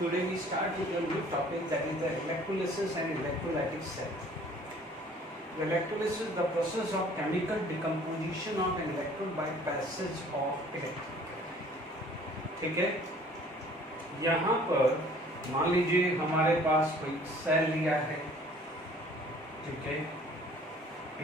Today we start with a new topic, that is the electrolysis and electrolytic cell. The electrolysis is the process of chemical decomposition of an electron by passage of electron. ठीक है, यहाँ पर मान लीजिए हमारे पास कोई cell लिया है, ठीक है।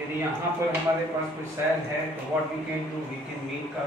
यदि यहाँ पर हमारे पास कोई सेल है तो what we can do, we can make a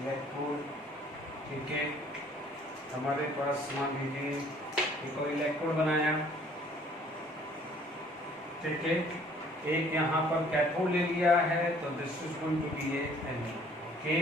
electrode, ठीक है। हमारे पास मान लीजिए एक और इलेक्ट्रोड बनाया, ठीक है। एक यहाँ पर कैथोड ले लिया है, तो this is going to be anode, okay.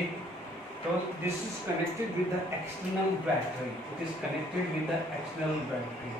तो this is connected with the external battery, it is connected with the external battery.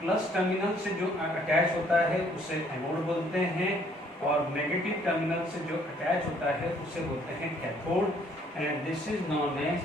Plus terminal से जो अटैच होता है उसे एनोड बोलते हैं, और नेगेटिव टर्मिनल से जो अटैच होता है उसे बोलते हैं cathode, and this is known as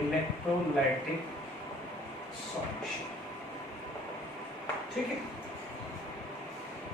electrolytic solution, ठीक है।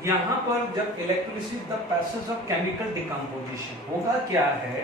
यहाँ पर जब electrolysis the process of chemical decomposition होगा, क्या है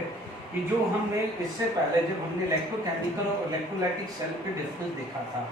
कि जो हमने इससे पहले जब हमने इलेक्ट्रोकेमिकल और इलेक्ट्रोलाइटिक सेल पे डिफरेंस देखा था,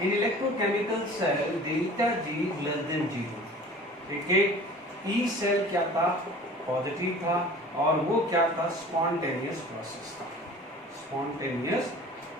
in electrochemical cell delta G less than 0, ठीक है। ई सेल क्या था, पॉजिटिव था, और वो क्या था, स्पॉन्टेनियस प्रोसेस था, स्पॉन्टेनियस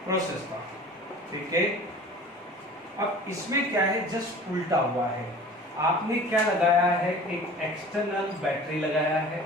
प्रोसेस था, ठीक है। अब इसमें क्या है, जस्ट उल्टा हुआ है। आपने क्या लगाया है, एक एक्सटर्नल बैटरी लगाया है।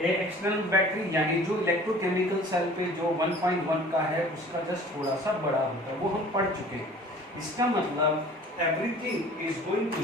ये एक्सटर्नल बैटरी यानी जो इलेक्ट्रोकेमिकल सेल पे जो 1.1 का है उसका जस्ट थोड़ा सा बड़ा होता है, वो हम पढ़ चुके हैं। इसका मतलब everything is going to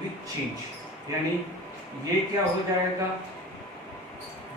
be change, यानी ये क्या हो जाएगा,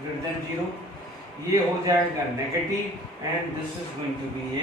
ग्रेटर देन 0, ये हो जाएगा negative, and this is going to be a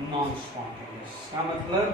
non spontaneous. का मतलब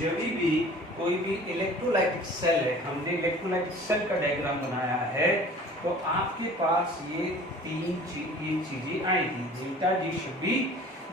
जब भी कोई भी इलेक्ट्रोलाइटिक सेल है, हमने इलेक्ट्रोलाइटिक सेल का डायग्राम बनाया है, तो आपके पास ये तीन चीजें आएगी। डेल्टा जी शुड बी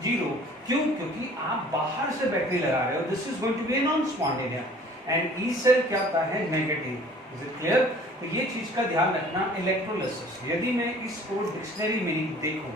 0, क्यों, क्योंकि आप बाहर से बैटरी लगा रहे हो, this is going to be non spontaneous, and E cell क्या होता है, नेगेटिव। Is it clear? तो ये चीज का ध्यान रखना। इलेक्ट्रोलिसिस, यदि मैं इसको डिक्शनरी मीनिंग देखूं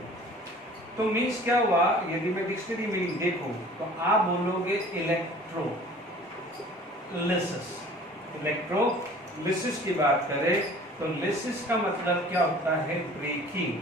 तो मीन्स क्या हुआ, यदि मैं डिक्शनरी मीनिंग देखूं तो आप बोलोगे इलेक्ट्रोलिसिस की बात करें तो लिसिस का मतलब क्या होता है, ब्रेकिंग।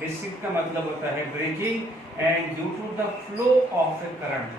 लिसिस का मतलब होता है breaking, and due to the flow of a current,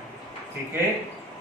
ठीक है,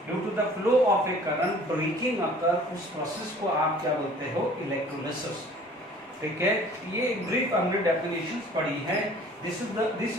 due to the flow of a current breaking occur, उस प्रोसेस को आप क्या बोलते हो, इलेक्ट्रोलिसिस, ठीक है। ये ब्रीफ हमने डेफिनेशंस पढ़ी है। दिस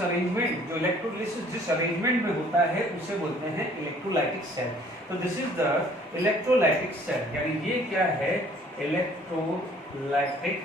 अरेंजमेंट, जो इलेक्ट्रोलिसिस जिस अरेंजमेंट में होता है उसे बोलते हैं इलेक्ट्रोलाइटिक सेल। तो this is the electrolytic cell, यानी ये क्या है, इलेक्ट्रोलाइटिक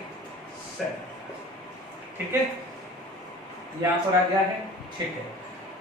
सेल, ठीक है। यहाँ पर आ गया है, ठीक है।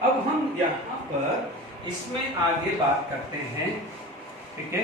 अब हम यहाँ पर इसमें आगे बात करते हैं, ठीक है।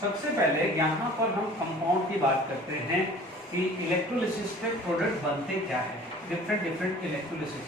सबसे पहले यहाँ पर हम कंपाउंड की बात करते हैं कि इलेक्ट्रोलिसिस के प्रोडक्ट बनते क्या है, डिफरेंट इलेक्ट्रोलिसिस।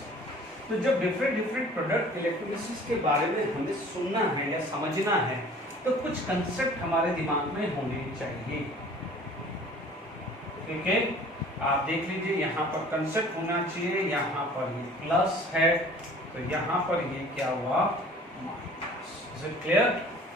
तो जब डिफरेंट प्रोडक्ट इलेक्ट्रोलिसिस के बारे में हमें सुनना है या समझना है, तो कुछ कंसेप्ट हमारे दिमाग में होने चाहिए, ठीक है। आप देख लीजिए, यहाँ पर कंसेप्ट होना चाहिए। यहाँ पर ये प्लस है, तो यहाँ पर ये क्या हुआ, माइनस। Is it clear?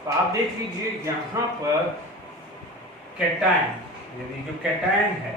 तो आप देख लीजिए, यहाँ पर कैटायन, यदि जो कैटायन है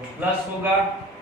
वो प्लस होगा,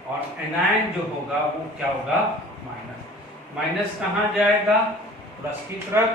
और एनायन जो होगा वो क्या होगा, माइनस। माइनस कहाँ जाएगा, प्लस की तरफ,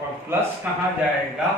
और प्लस कहाँ जाएगा,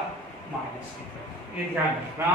माइनस की तरफ। ये ध्यान रखना।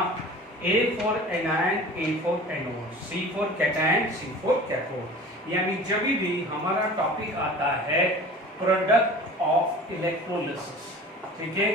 A for anion, A for anode, C for cation, C for cathode। यानी जब भी हमारा टॉपिक आता है प्रोडक्ट ऑफ इलेक्ट्रोलिसिस, ठीक है।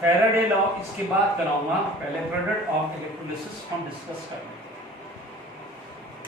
फैराडे लॉ इसके बाद कराऊंगा, पहले प्रोडक्ट ऑफ इलेक्ट्रोलिसिस हम डिस्कस करेंगे,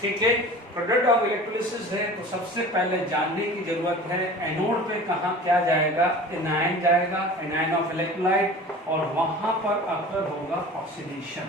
ठीक है। प्रोडक्ट ऑफ इलेक्ट्रोलिसिस है तो सबसे पहले जानने की जरूरत है, एनोड पे कहाँ क्या जाएगा, एनायन जाएगा, एनायन ऑफ इलेक्ट्रोलाइट, और वहां पर अकर होगा ऑक्सीडेशन।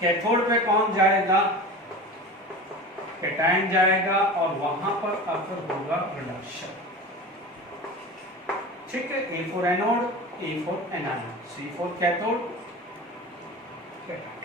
कैथोड पे कौन जाएगा, कैटायन जाएगा, और वहां पर अकर होगा रिडक्शन, ठीक है। A for anode, A for anion, C for cathode,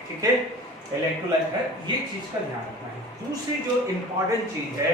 ठीक है। इलेक्ट्रोलाइट है, ये चीज का ध्यान रखना है। दूसरी जो इंपॉर्टेंट चीज है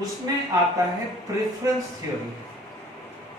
उसमें आता है प्रेफरेंस थ्योरी।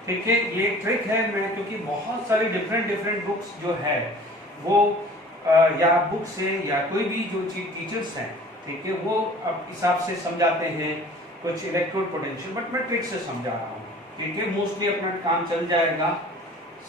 ठीक है, ये ट्रिक है, मैं क्योंकि बहुत सारी डिफरेंट बुक्स जो है वो या बुक से या कोई भी जो टीचर्स हैं, ठीक है, वो अब हिसाब से समझाते हैं कुछ इलेक्ट्रोड पोटेंशियल, बट मैं ट्रिक से समझा रहा हूँ। ठीक है, मोस्टली अपना काम चल जाएगा।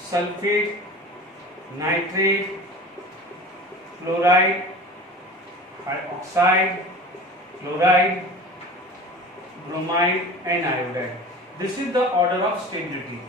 Sulphate, nitrate, fluoride, oxide, chloride, bromide and iodide, this is the order of stability.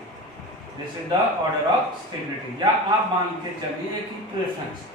This is the order of stability, या आप मान के चलिए कि प्रेफरेंस,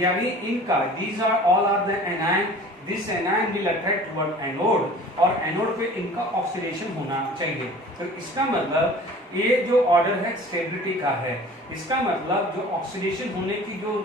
यानी इनका these are all are the anion, this anion will attract toward anode, और anode पे इनका ऑक्सीडेशन होना चाहिए। तो इसका मतलब ये जो ऑर्डर है स्टेबिलिटी का है, इसका मतलब जो ऑक्सीडेशन होने की जो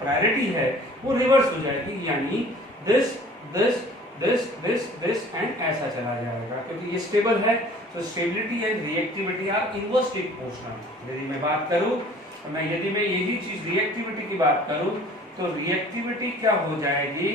प्रायोरिटी है वो रिवर्स हो जाएगी, यानी this this this this this and ऐसा चला जाएगा, क्योंकि ये स्टेबल है। तो stability and reactivity are inversely proportional. यदि मैं बात करूं तो यदि मैं यही चीज रिएक्टिविटी की बात करूं तो रिएक्टिविटी क्या हो जाएगी,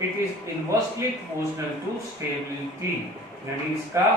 it is inversely proportional to stability, यानी इसका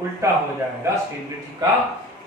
उल्टा हो जाएगा, स्टेबिलिटी का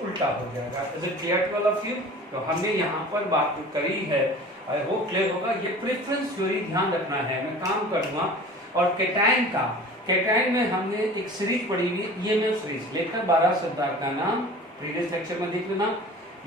उल्टा हो जाएगा। Is it clear to all of you? तो हमने यहाँ पर बात करी है, आई होप क्लियर होगा। ये प्रेफरेंस थ्योरी ध्यान रखना है, मैं काम करूंगा। और कैटायन का, कैटायन में हमने एक सीरीज पढ़ी हुई ईएमएफ सीरीज, लेकर 12 सरदार का नाम, प्रीवियस लेक्चर में देख लेना,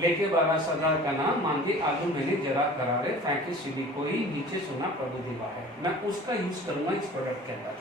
लेके 12 सरदार का नाम, मान के आलू मैंने जरा करारे फैंके सीबी कोई नीचे सुना प्रभु देवा है, मैं उसका यूज करूंगा इस प्रोडक्ट के अंदर।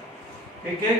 ठीक है,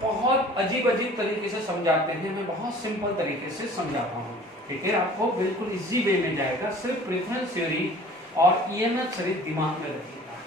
बहुत अजीब अजीब तरीके से समझाते हैं, मैं बहुत सिंपल तरीके से समझाता हूँ। ठीक है, आपको बिल्कुल इजी वे में जाएगा, सिर्फ प्रेफरेंस थ्योरी और ईएमएफ सीरीज दिमाग में रखिएगा।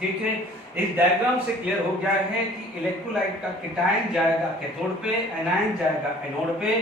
ठीक है, इस डायग्राम से क्लियर हो गया है कि इलेक्ट्रोलाइट का कैटायन जाएगा कैथोड पे, एनायन जाएगा एनोड पे,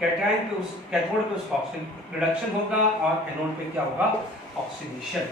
कैटायन पे उस कैथोड पे उसका रिडक्शन होगा और एनोड पे क्या होगा, ऑक्सीडेशन।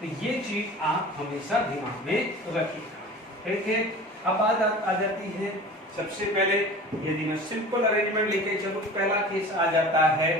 तो ये चीज आप हमेशा दिमाग में रखिएगा। ठीक है, अब बात आ जाती है, सबसे पहले यदि मैं सिंपल अरेंजमेंट लेके चलूं, पहला केस आ जाता है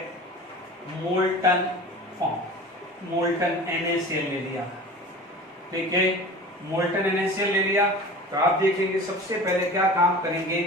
मोल्टन फॉर्म। मोल्टन NaCl ले लिया, ठीक है, मोल्टन NaCl ले लिया, तो आप देखेंगे सबसे पहले क्या काम करेंगे,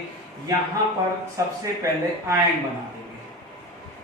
यहां पर सबसे पहले आयन बना देंगे।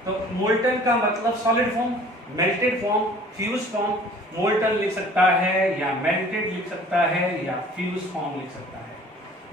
तो मोल्टन का मतलब solid form, melted form, fuse form. Molten लिख सकता है या मेल्टेड लिख सकता है या फ्यूज फॉर्म लिख सकता है।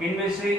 इनमें से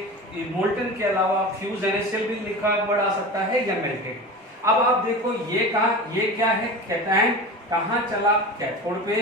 मोल्टन के अलावा फ्यूज NaCl भी लिखा बढ़ा सकता है या मेल्टेड। अब आप देखो ये क्या है, कैटायन कहाँ चला, कैथोड पे,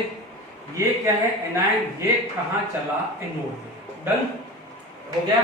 ये क्या है एनायन, ये कहाँ चला, एनोड पे। डन हो गया,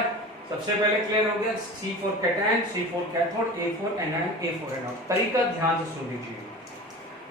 सबसे पहले क्लियर हो गया। C for cation, C for cathode, A for anion, A for anode. तरीका ध्यान से सुन लीजिए।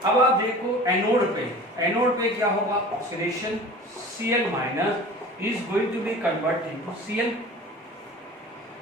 अब आप देखो एनोड पे क्या होगा, oxidation, Cl minus is going to be convert into Cl,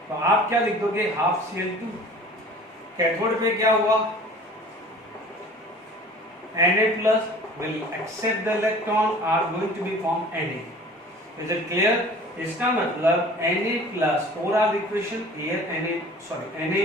तो आप क्या लिख दोगे, हाफ Cl2। कैथोड पे क्या हुआ, Na plus will accept the electron are going to be form Na. Is it clear? इसका मतलब Na plus overall equation Na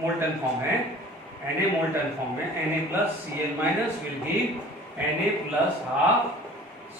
molten form है, Na मोल्टन फॉर्म है, Na plus Cl minus will give Na plus half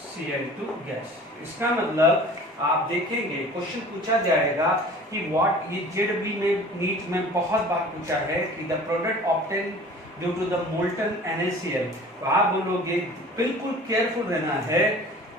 Cl2 gas. इसका मतलब आप देखेंगे question पूछा जाएगा कि व्हाट, ये जेडबी में नीट में बहुत बार पूछा है कि the product obtain due to the molten NaCl, तो आप बोलोगे बिल्कुल केयरफुल रहना है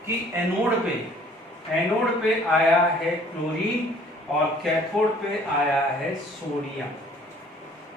कि एनोड पे आया है क्लोरीन और कैथोड पे आया है सोडियम।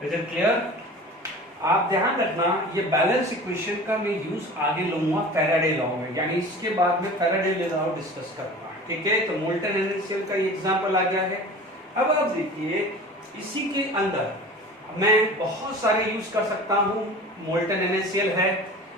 Is it clear? आप ध्यान रखना, ये बैलेंस इक्वेशन का मैं यूज आगे लूंगा फैराडे लॉ में, यानी इसके बाद में फैराडे लॉ डिस्कस करूंगा। ठीक है, तो मोल्टन NaCl का ये एग्जांपल आ गया है। अब आप देखिए इसी के अंदर मैं बहुत सारे यूज कर सकता हूं, मोल्टन NaCl है।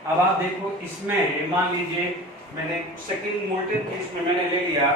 अब आप देखो इसमें मान लीजिए मैंने सेकंड मोल्टन केस में मैंने ले लिया,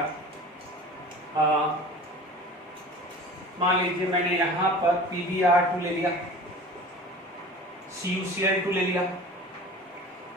मान लीजिए मैंने यहां पर PbR2 ले लिया, CuCl2 ले लिया,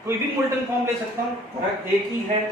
कोई भी मोल्टन फॉर्म ले सकता हूं, फर्क एक ही है।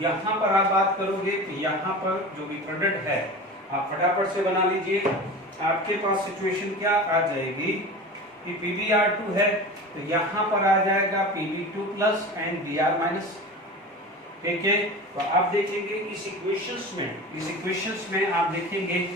यहां पर आप बात करोगे तो यहां पर जो भी प्रोडक्ट है आप फटाफट से बना लीजिए। आपके पास सिचुएशन क्या आ जाएगी कि PbR2 है तो यहां पर आ जाएगा Pb2 plus and Br minus. ठीक है। तो आप देखेंगे इस इक्वेशंस में आप देखेंगे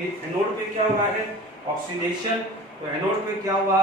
एनोड पे क्या हो रहा है, ऑक्सीडेशन। तो एनोड पे क्या हुआ,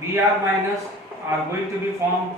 Br minus are going to be form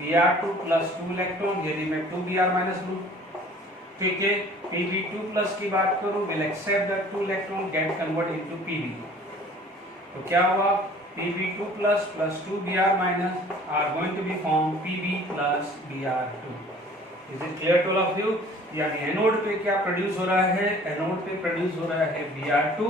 Br2 plus 2 electron, यदि मैं 2 Br माइनस लूं, ठीक है। Pb2 प्लस की बात करूं, will accept that 2 electron get convert into Pb। तो क्या हुआ, Pb2 plus 2 Br minus are going to be form Pb plus Br2। Is it clear to all of you? यानी एनोड पे क्या प्रोड्यूस हो रहा है, एनोड पे प्रोड्यूस हो रहा है Br2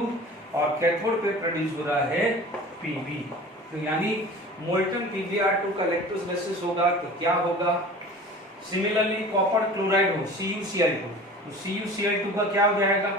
और कैथोड पे प्रोड्यूस हो रहा है Pb। तो यानी मोल्टन PbR2 का इलेक्ट्रोलिसिस होगा तो क्या होगा, सिमिलरली कॉपर क्लोराइड हो CuCl2, तो CuCl2 का क्या हो जाएगा,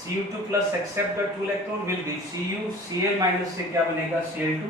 Cu2 plus accept the 2 electron will be CuCl minus से क्या बनेगा Cl2,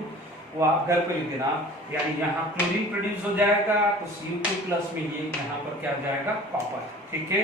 वो आप घर पे लिख देना। यानी यहाँ क्लोरीन प्रोड्यूस हो जाएगा तो Cu2 प्लस में ये यहाँ पर क्या हो जाएगा, कॉपर। ठीक है,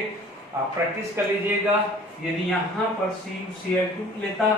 आप प्रैक्टिस कर लीजिएगा। यदि यहाँ पर CuCl2 लेता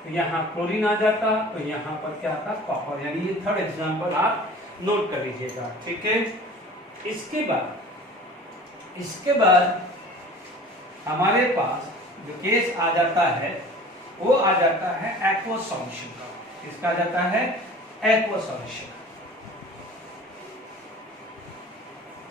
तो यहाँ क्लोरीन आ जाता, तो यहाँ पर क्या आता, कॉपर। यानी ये थर्ड एग्जांपल आप नोट कर लीजिएगा। ठीक है, इसके बाद हमारे पास जो केस आ जाता है वो आ जाता है एक्वस सॉल्यूशन का। किसका आ जाता है, एक्वस सॉल्यूशन।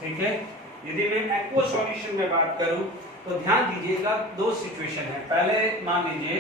ठीक है, यदि मैं एक्वस सॉल्यूशन में बात करूं तो ध्यान दीजिएगा, दो सिचुएशन है। पहले मान लीजिए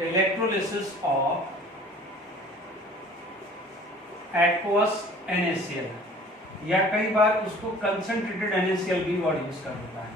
इलेक्ट्रोलिसिस ऑफ एक्वस NaCl, या कई बार उसको कंसंट्रेटेड NaCl भी वर्ड यूज कर देता है।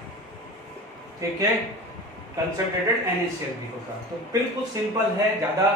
ठीक है, कंसंट्रेटेड NaCl भी होगा। तो बिल्कुल सिंपल है, ज्यादा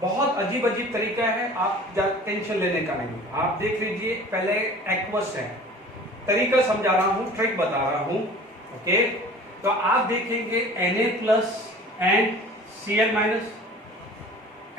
बहुत अजीब अजीब तरीका है, आप टेंशन लेने का नहीं। आप देख लीजिए, पहले एक्वस है, तरीका समझा रहा हूं, ट्रिक बता रहा हूं। ओके, तो आप देखेंगे Na plus and Cl minus,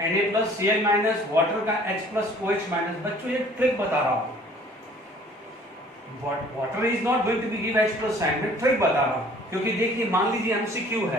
Na plus Cl minus, water का H प्लस OH माइनस। बच्चों ये ट्रिक बता रहा हूं, water is not going to be give H plus sign, मैं ट्रिक बता रहा हूं। क्योंकि देखिए, मान लीजिए MCQ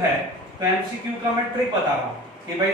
है, तो MCQ का मैं ट्रिक बता रहा हूं कि भाई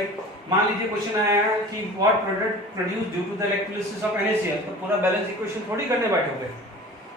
मान लीजिए क्वेश्चन आया है कि what product produce due to the electrolysis of NaCl, तो पूरा बैलेंस इक्वेशन थोड़ी करने बैठोगे,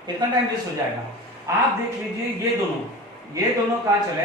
कितना टाइम वेस्ट हो जाएगा। आप देख लीजिए, ये दोनों कहां चले,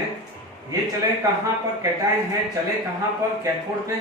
ये चले कहां पर, कैटायन है, चले कहां पर, कैथोड पे,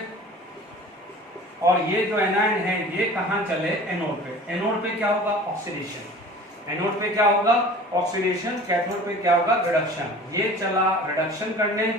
और ये जो एनायन है ये कहां चले, एनोड पे। एनोड पे क्या होगा, ऑक्सीडेशन। एनोड पे क्या होगा, ऑक्सीडेशन। कैथोड पे क्या होगा, रिडक्शन। ये चला रिडक्शन करने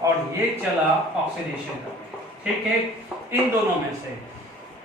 और ये चला ऑक्सीडेशन करने। ठीक है, इन दोनों में से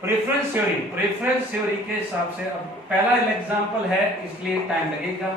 प्रेफरेंस थ्योरी के हिसाब से, अब पहला एग्जांपल है इसलिए टाइम लगेगा।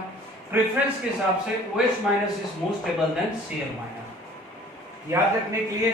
प्रेफरेंस के हिसाब से OH minus is more stable than Cl minus. याद रखने के लिए,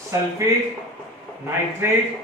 sulphate, nitrate,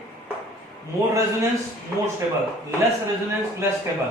more resonance more stable, less resonance less stable.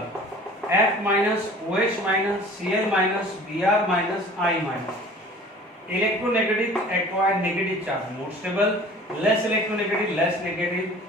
F minus, OH minus, Cl minus, Br minus, I minus. Electronegative acquire negative charge, more stable, less electronegative less negative,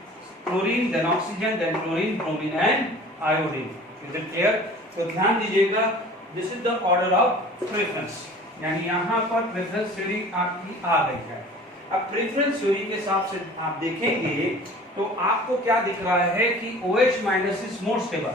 chlorine then oxygen then chlorine, bromine and iodine. Is it clear? तो ध्यान दीजिएगा, this is the order of preference. यानी यहां पर preference theory आपकी आ गई है। अब प्रेफरेंस थ्योरी के हिसाब से आप देखेंगे तो आपको क्या दिख रहा है कि OH minus is more stable.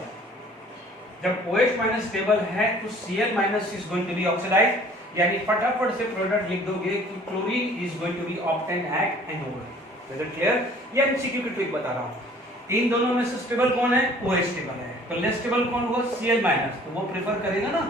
जब OH माइनस स्टेबल है तो Cl minus is going to be oxidised, यानी फटाफट से प्रोडक्ट लिख दोगे कि chlorine is going to be obtain at anode. Is it clear? ये MCQ की ट्रिक बता रहा हूं। इन दोनों में से स्टेबल कौन है, OH स्टेबल है। तो लेस स्टेबल कौन हुआ, Cl माइनस, तो वो प्रेफर करेगा ना,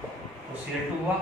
तो Cl2 हुआ।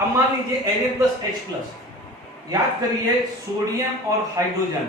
अब मान लीजिए Na प्लस H प्लस, याद करिए सोडियम और हाइड्रोजन,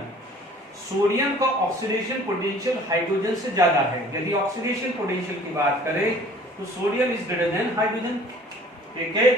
सोडियम का ऑक्सीडेशन पोटेंशियल हाइड्रोजन से ज्यादा है। यदि ऑक्सीडेशन पोटेंशियल की बात करें तो sodium is greater than hydrogen. ठीक है,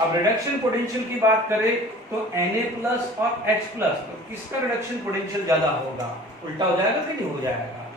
अब रिडक्शन पोटेंशियल की बात करें तो Na प्लस और H प्लस, तो किसका रिडक्शन पोटेंशियल ज्यादा होगा, उल्टा हो जाएगा कि नहीं हो जाएगा।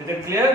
Is it clear?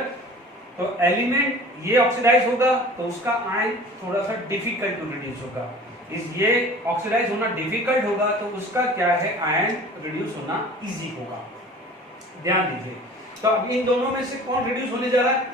तो एलिमेंट ये ऑक्सीडाइज होगा तो उसका आयन थोड़ा सा डिफिकल्ट टू रिड्यूस होगा। ये ऑक्सीडाइज होना डिफिकल्ट होगा तो उसका क्या है, आयन रिड्यूस होना इजी होगा। ध्यान दीजिए, तो अब इन दोनों में से कौन रिड्यूस होने जा रहा है,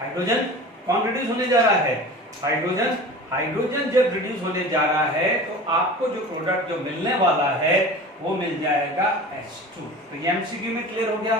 हाइड्रोजन। कौन रिड्यूस होने जा रहा है, हाइड्रोजन। हाइड्रोजन जब रिड्यूस होने जा रहा है तो आपको जो प्रोडक्ट जो मिलने वाला है वो मिल जाएगा H2। तो ये एमसीक्यू में क्लियर हो गया।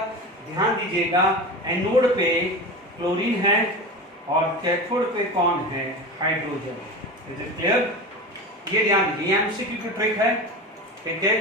ध्यान दीजिएगा, एनोड पे क्लोरीन है और कैथोड पे कौन है, हाइड्रोजन। Is it clear? ये ध्यान दीजिए, एमसीक्यू की ट्रिक है, ठीक है।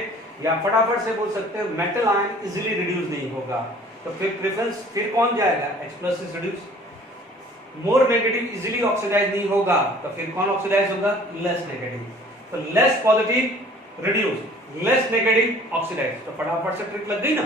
या फटाफट से बोल सकते हो मेटल आयन इजीली रिड्यूस नहीं होगा, तो फिर प्रेफरेंस फिर कौन जाएगा, H+ is reduce. More negative easily oxidise नहीं होगा, तो फिर कौन ऑक्सीडाइज होगा, लेस नेगेटिव। तो less positive reduce, less negative oxidise. तो फटाफट से ट्रिक लग गई ना,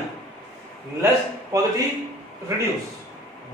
less positive reduce,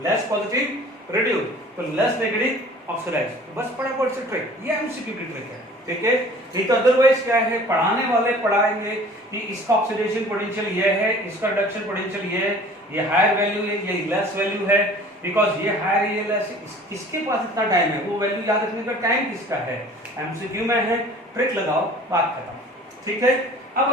less positive reduce, तो लेस नेगेटिव ऑक्सीडाइज। तो बस फटाफट से ट्रिक, ये एमसीक्यू की ट्रिक है, ठीक है। नहीं तो अदरवाइज क्या है, पढ़ाने वाले पढ़ाएंगे कि इसका ऑक्सीडेशन पोटेंशियल ये है, इसका रिडक्शन पोटेंशियल ये है, ये हायर वैल्यू है, ये लेस वैल्यू है, बिकॉज ये हायर ये लेस। किसके पास इतना टाइम है, वो वैल्यू याद रखने का टाइम किसका है, एमसीक्यू में है, ट्रिक लगाओ, बात खत्म, ठीक है। अब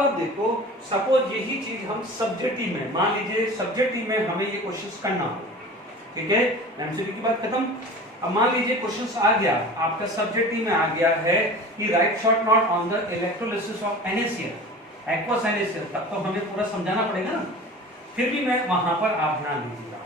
आप देखो, सपोज यही चीज हम सब्जेक्टिव में, मान लीजिए सब्जेक्टिव में हमें ये क्वेश्चन करना हो, ठीक है, एमसीक्यू की बात खत्म। अब मान लीजिए क्वेश्चन आ गया आपका सब्जेक्टिव में, आ गया है कि right short note on the electrolysis of NaCl, aqueous NaCl, तब तो हमें पूरा समझाना पड़ेगा ना, फिर भी मैं वहां पर आप ध्यान दीजिएगा,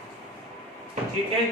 ठीक है।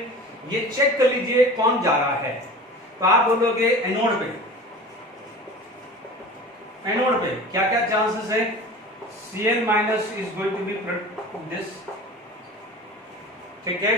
ये चेक कर लीजिए कौन जा रहा है, तो आप बोलोगे एनोड पे, एनोड पे क्या क्या चांसेस है, Cl- is going to be this, ठीक है।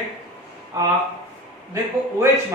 देखो OH-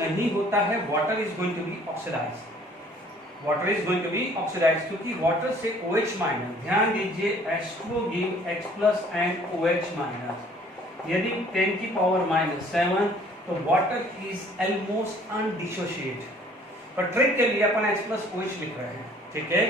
नहीं होता है, water is going to be oxidise, water is going to be oxidise, क्योंकि वाटर से OH-, ध्यान दीजिए H2O give H+ and OH-, यदि 10 की पावर -7, तो वाटर इज ऑलमोस्ट अनडिसोशिएट। पर ट्रिक के लिए अपन H+ OH लिख रहे हैं, ठीक है।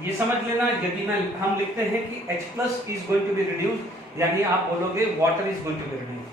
ये समझ लेना, यदि हम लिखते हैं कि H+ is going to be reduce, यानी आप बोलोगे water is going to be reduce.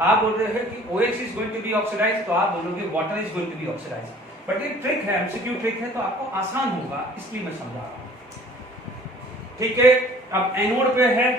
आप बोल रहे हैं कि OH is going to be oxidise, तो आप बोलोगे water is going to be oxidise. But ये ट्रिक है, एमसीक्यू ट्रिक है, तो आपको आसान होगा, इसलिए मैं समझा रहा हूं, ठीक है। अब एनोड पे है,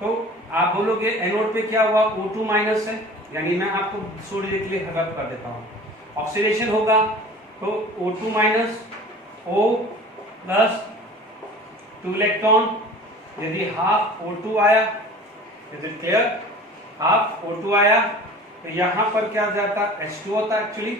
तो आप बोलोगे एनोड पे क्या हुआ, O2- है, यानी मैं आपको थोड़ी देर के लिए हेल्प कर देता हूं। ऑक्सीडेशन होगा तो O2- O+ 2 इलेक्ट्रॉन, यदि हाफ O2 आया, is it clear, half O2 आया, तो यहां पर क्या जाता, H2 होता, एक्चुअली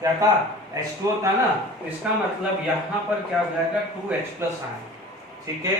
क्या था, H2 होता ना, तो इसका मतलब यहां पर क्या हो जाएगा, 2H+ आए, ठीक है।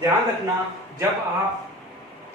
ध्यान रखना, जब आप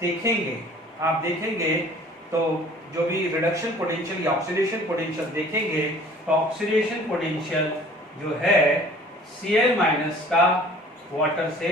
देखेंगे तो जो भी रिडक्शन पोटेंशियल या ऑक्सीडेशन पोटेंशियल देखेंगे, तो ऑक्सीडेशन पोटेंशियल जो है Cl- का वाटर से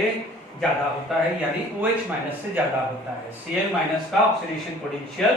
ज्यादा होता है, यानी OH- से ज्यादा होता है। Cl- का ऑक्सीडेशन पोटेंशियल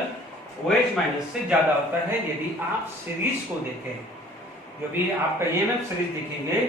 OH- से ज्यादा होता है। यदि आप सीरीज को देखें, जो भी आपका EMF सीरीज देखेंगे,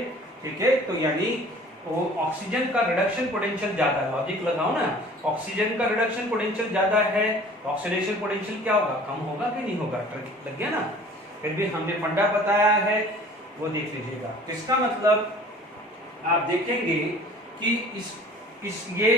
ठीक है, तो यानी वो ऑक्सीजन का रिडक्शन पोटेंशियल ज्यादा है, लॉजिक लगाओ ना, ऑक्सीजन का रिडक्शन पोटेंशियल ज्यादा है, ऑक्सीडेशन पोटेंशियल क्या होगा, कम होगा कि नहीं होगा, लग गया ना। फिर भी हमने फंडा बताया है, वो देख लीजिएगा। तो इसका मतलब आप देखेंगे कि इस ये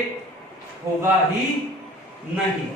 होगा ही नहीं,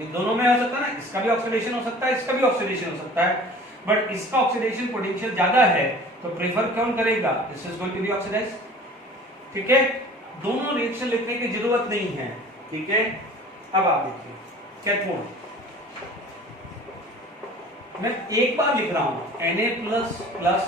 ये दोनों में हो सकता है ना, इसका भी ऑक्सीडेशन हो सकता है, इसका भी ऑक्सीडेशन हो सकता है, बट इसका ऑक्सीडेशन पोटेंशियल ज्यादा है, तो प्रेफर कौन करेगा, this is going to be oxidise, ठीक है। दोनों रिएक्शन लिखने की जरूरत नहीं है, ठीक है। अब आप देखिए कैथोड, मैं एक बार लिख रहा हूं Na++,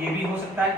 ये भी हो सकता है।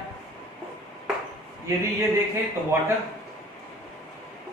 यदि ये देखें तो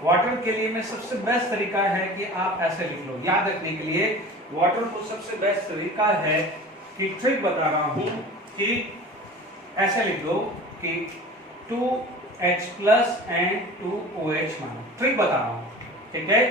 वाटर के लिए मैं सबसे बेस्ट तरीका है कि आप ऐसे लिख लो, याद रखने के लिए वाटर को सबसे बेस्ट तरीका है कि ट्रिक बता रहा हूं कि ऐसे लिख लो कि 2H+ एंड 2OH-, ट्रिक बता रहा हूं, ठीक है।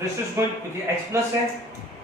This is going to be H+ है,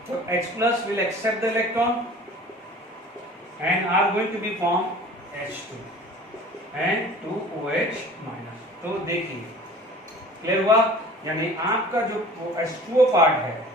तो H+ will accept the electron and are going to be form H2 and 2OH-। तो देखिए क्लियर हुआ, यानी आपका जो H2O पार्ट है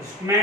उसमें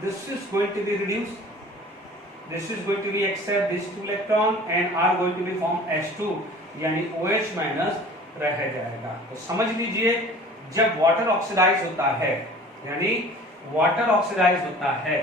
this is going to be reduced, this is going to be accept this 2 electron and are going to be form H2, यानी OH- रह जाएगा। तो समझ लीजिए, जब वाटर ऑक्सीडाइज होता है, यानी वाटर ऑक्सीडाइज होता है,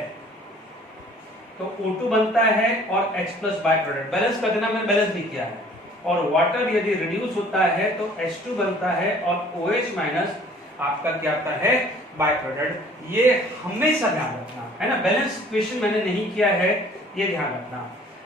तो O2 बनता है और H plus by product, balance कर देना, मैंने बैलेंस नहीं किया है। और वाटर यदि रिड्यूस होता है तो H2 बनता है और OH माइनस आपका क्या आता है, बाय प्रोडक्ट। ये हमेशा ध्यान रखना है ना, बैलेंस इक्वेशन मैंने नहीं किया है, ये ध्यान रखना।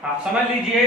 आप समझ लीजिए,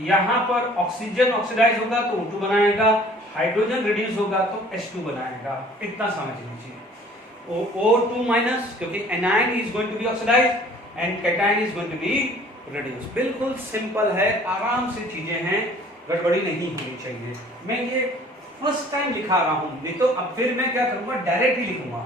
यहां पर ऑक्सीजन ऑक्सीडाइज होगा तो O2 बनाएगा, हाइड्रोजन रिड्यूस होगा तो H2 बनाएगा, इतना समझ लीजिए। O2 माइनस, क्योंकि anion is going to be oxidise and cation is going to be reduce. बिल्कुल सिंपल है, आराम से चीजें हैं, गड़बड़ी नहीं होनी चाहिए। मैं ये फर्स्ट टाइम लिखा रहा हूं, नहीं तो अब फिर मैं क्या करूंगा, डायरेक्ट ही लिखूंगा।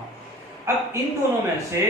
अब इन दोनों में से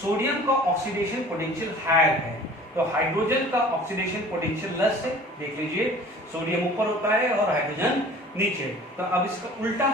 सोडियम का ऑक्सीडेशन पोटेंशियल हायर है, तो हाइड्रोजन का ऑक्सीडेशन पोटेंशियल लेस है। देख लीजिए, सोडियम ऊपर होता है और हाइड्रोजन नीचे। तो अब इसका उल्टा,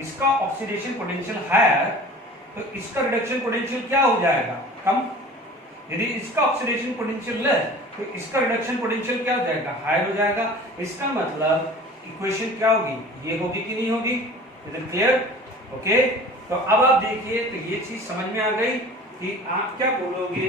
इसका ऑक्सीडेशन पोटेंशियल हायर, तो इसका रिडक्शन पोटेंशियल क्या हो जाएगा, कम। यदि इसका ऑक्सीडेशन पोटेंशियल लेस, तो इसका रिडक्शन पोटेंशियल क्या हो जाएगा, हायर हो जाएगा। इसका मतलब इक्वेशन क्या होगी, ये होगी कि नहीं होगी। Is it clear? ओके, तो अब आप देखिए, तो ये चीज समझ में आ गई कि आप क्या बोलोगे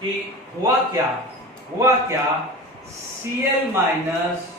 कि हुआ क्या, Cl माइनस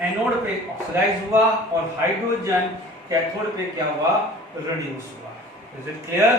एनोड पे ऑक्सीडाइज हुआ और हाइड्रोजन कैथोड पे क्या हुआ, रिड्यूस हुआ। Is it clear?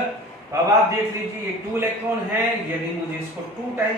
अब आप देख लीजिए, ये 2 इलेक्ट्रॉन है, यदि मुझे इसको 2 टाइम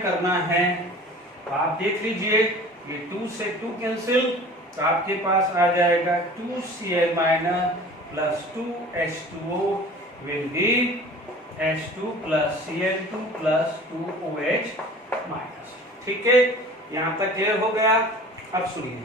करना है, तो आप देख लीजिए, ये 2 से 2 कैंसिल, तो आपके पास आ जाएगा 2Cl minus plus 2H2O will be H2 plus Cl2 plus 2OH minus. ठीक है, यहां तक क्लियर हो गया। अब सुनिए,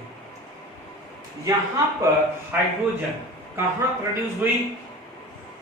यहां पर हाइड्रोजन कहां प्रोड्यूस हुई,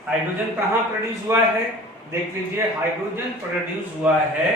हाइड्रोजन कहां प्रोड्यूस हुआ है, देख लीजिए, हाइड्रोजन प्रोड्यूस हुआ है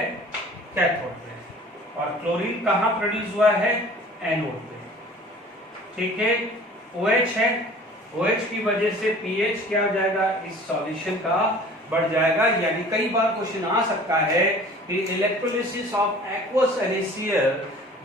कैथोड पे, और क्लोरीन कहां प्रोड्यूस हुआ है, एनोड पे। ठीक है, OH है, OH की वजह से pH क्या हो जाएगा, इस सॉल्यूशन का बढ़ जाएगा। यानी कई बार क्वेश्चन आ सकता है कि electrolysis of aqueous NaCl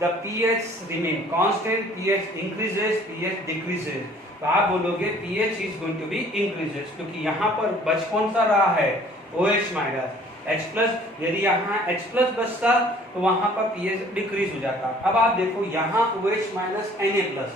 the pH remain constant, pH increases, pH decreases. तो आप बोलोगे pH is going to be increases, क्योंकि यहाँ पर बच कौन सा रहा है, OH माइनस H प्लस। यदि यहाँ H प्लस बचता तो वहां पर pH डिक्रीज हो जाता। अब आप देखो, यहाँ OH minus Na plus,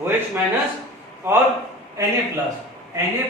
OH minus और Na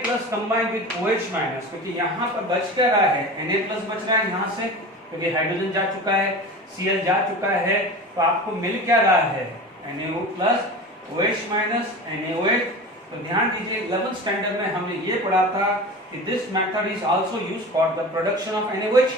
plus combined with OH minus, क्योंकि यहाँ पर बच क्या रहा है, Na प्लस बच रहा है यहाँ से, क्योंकि हाइड्रोजन जा चुका है, Cl जा चुका है, तो आपको मिल क्या रहा है, NaO plus OH minus NaOH। तो ध्यान दीजिए, 11th स्टैंडर्ड में हमने ये पढ़ा था कि this method is also used for the production of NaOH,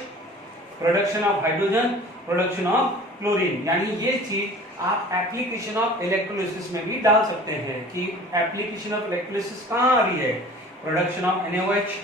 production of hydrogen, production of chlorine. यानी ये चीज आप एप्लीकेशन ऑफ इलेक्ट्रोलिसिस में भी डाल सकते हैं कि एप्लीकेशन ऑफ इलेक्ट्रोलिसिस कहां आ रही है, production of NaOH,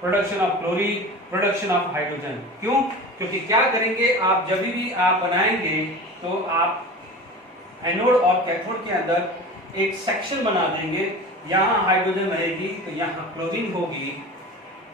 production of chlorine, production of hydrogen. क्यों? क्योंकि क्या करेंगे आप, जब भी आप बनाएंगे तो आप एनोड और कैथोड के अंदर एक सेक्शन बना देंगे, यहाँ हाइड्रोजन रहेगी तो यहाँ क्लोरीन होगी।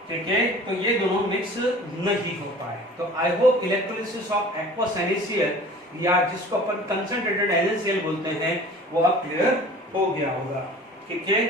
ठीक है, तो ये दोनों मिक्स नहीं हो पाए। तो I hope electrolysis of aqueous NaCl, या जिसको अपन कंसंट्रेटेड NaCl बोलते हैं, वो अब क्लियर हो गया होगा। ठीक है,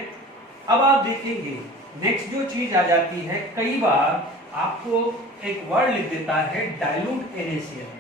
अब आप देखेंगे नेक्स्ट जो चीज आ जाती है, कई बार आपको एक वर्ड लिख देता है डाइल्यूट NaCl,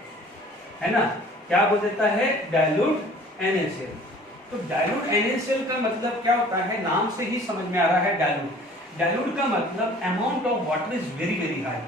है ना, क्या बोल देता है, डाइल्यूट NaCl। तो डाइल्यूट NaCl का मतलब क्या होता है, नाम से ही समझ में आ रहा है डाइल्यूट। डाइल्यूट का मतलब amount of water is very very high.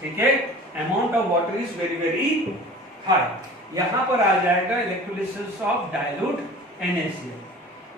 ठीक है, amount of water is very very high. यहां पर आ जाएगा इलेक्ट्रोलिसिस ऑफ डाइल्यूट NaCl।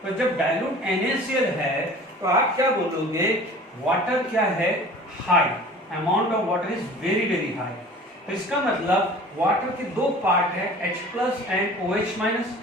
तो जब डाइल्यूट NaCl है तो आप क्या बोलोगे, वाटर क्या है, high, amount of water is very very high. तो इसका मतलब वाटर के 2 पार्ट है, H plus and OH minus.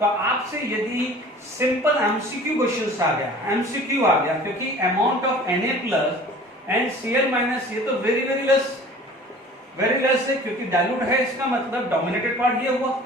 तो आपसे यदि सिंपल एमसीक्यू क्वेश्चन आ गया, क्योंकि amount of Na plus and Cl minus, ये तो वेरी वेरी लेस है, क्योंकि डाइल्यूट है, इसका मतलब डोमिनेटेड पार्ट ये हुआ।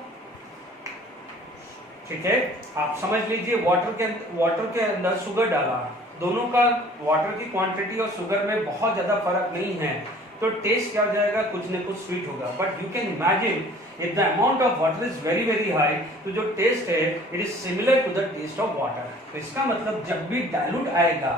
ठीक है, आप समझ लीजिए, वाटर के अंदर शुगर डाला, दोनों का वाटर की क्वांटिटी और शुगर में बहुत ज्यादा फर्क नहीं है, तो टेस्ट क्या हो जाएगा, कुछ न कुछ स्वीट होगा। But you can imagine if the amount of water is very very high, तो जो टेस्ट है it is similar to the taste of water. तो इसका मतलब जब भी डाइल्यूट आएगा,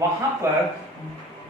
वहां पर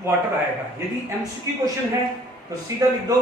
वाटर आएगा। यदि एमसीक्यू क्वेश्चन है तो सीधा लिख दो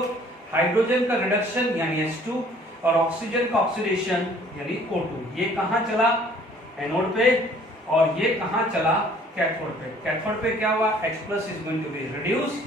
हाइड्रोजन का रिडक्शन यानी H2 और ऑक्सीजन का ऑक्सीडेशन यानी O2। ये कहां चला? एनोड पे, और ये कहां चला? कैथोड पे। कैथोड पे क्या हुआ? H+ is going to be reduced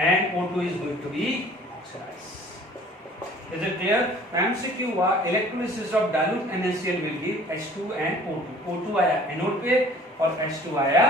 and O2 is going to be oxidized. Is it clear? MCQ हुआ electrolysis of dilute NaCl will give H2 and O2. O2 आया एनोड पे और H2 आया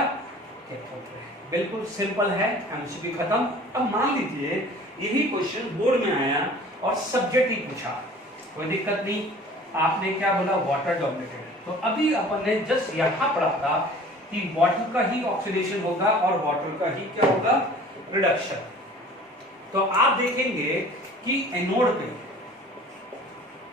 cathode पे। बिल्कुल सिंपल है, MCQ खत्म। अब मान लीजिए यही क्वेश्चन बोर्ड में आया और सब्जेक्ट ही पूछा, कोई दिक्कत नहीं। आपने क्या बोला? Water dominated. तो अभी अपन ने जस्ट यहां पढ़ा था कि वाटर का ही ऑक्सीडेशन होगा और वाटर का ही क्या होगा? रिडक्शन। तो आप देखेंगे कि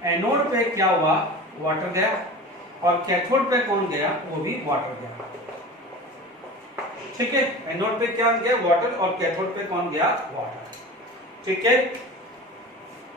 एनोड पे क्या हुआ? वाटर गया, और कैथोड पे कौन गया? वो भी वाटर गया। ठीक है, एनोड पे क्या गया? वाटर, और कैथोड पे कौन गया? वाटर। ठीक है,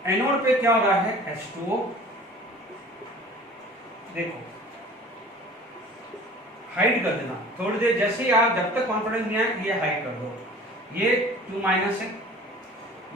एनोड पे क्या हो रहा है? H2O। देखो हाइड कर देना थोड़ी देर, जैसे ही आप जब तक कॉन्फिडेंस नहीं आए ये हाइड कर दो। ये 2- है,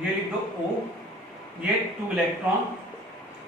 ये लिख दो O, ये 2 इलेक्ट्रॉन,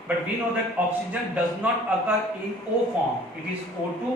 but we know that oxygen does not occur in O form, it is O2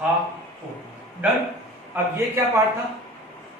half O2। Done. अब ये क्या पार्ट था?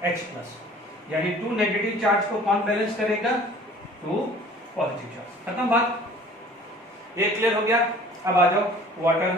H+, यानी 2 नेगेटिव चार्ज को कौन बैलेंस करेगा? 2 पॉजिटिव चार्ज। खत्म बात, ये क्लियर हो गया। अब आ जाओ वाटर।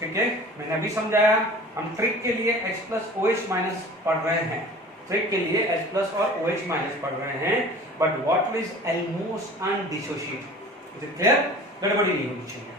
ठीक है, मैंने अभी समझाया। हम ट्रिक के लिए H+ OH- पढ़ रहे हैं, ट्रिक के लिए H+ और OH- पढ़ रहे हैं, but water is almost undissociated. Is it clear? गड़बड़ी नहीं होनी चाहिए।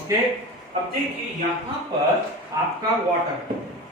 ओके, अब देखिए यहां पर आपका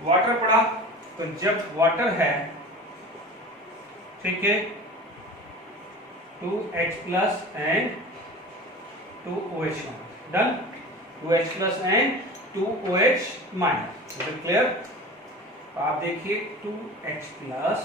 वाटर पड़ा, तो जब वाटर है, ठीक है, 2H+ and 2OH-। Done. 2H+ and 2OH-। Is it clear? आप देखिए 2H+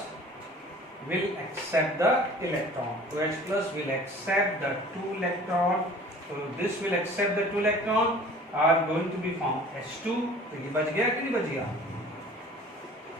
will accept the electron, 2H+ will accept the 2 electron, so this will accept the 2 electron are going to be formed H2। तो ये बच गया कि नहीं बच गया?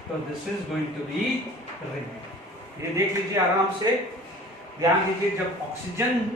तो this is going to be remain। ये देख लीजिए आराम से, ध्यान दीजिए। जब ऑक्सीजन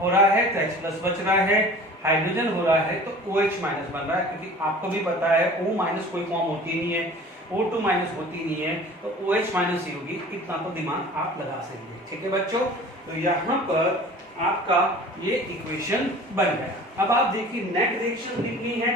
हो रहा है तो H+ बच रहा है, हाइड्रोजन हो रहा है तो OH- बन रहा है, क्योंकि आपको भी पता है O- कोई फॉर्म होती नहीं है, O2- होती नहीं है, तो OH- ही होगी। इतना तो दिमाग आप लगा सकते हैं। ठीक है बच्चों, तो यहाँ पर आपका ये इक्वेशन बन गया। अब आप देखिए नेट रिएक्शन लिखनी है,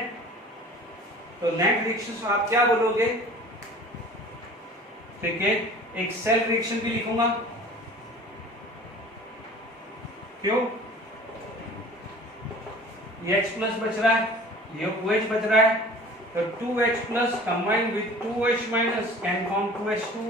तो नेट रिएक्शन आप क्या बोलोगे? ठीक है, एक सेल रिएक्शन भी लिखूंगा। क्यों? ये H+ बच रहा है, ये OH बच रहा है, तो 2H+ combined with 2OH- can form 2H2।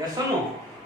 Yes और नो?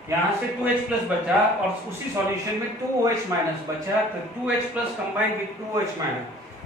यहां से 2H+ बचा और उसी सॉल्यूशन में 2OH- बचा, तो 2H+ combined with 2OH-।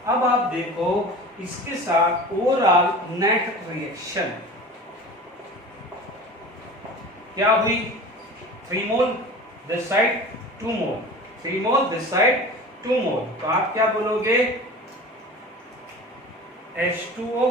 अब आप देखो इसके साथ ओवरऑल नेट रिएक्शन क्या हुई? 3 mole this side, 2 mole, 3 mole this side, 2 mole. तो आप क्या बोलोगे? H2O,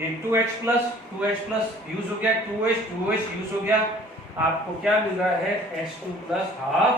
ये 2H+ यूज हो गया, 2OH यूज हो गया, आपको क्या मिल रहा है? H2+ half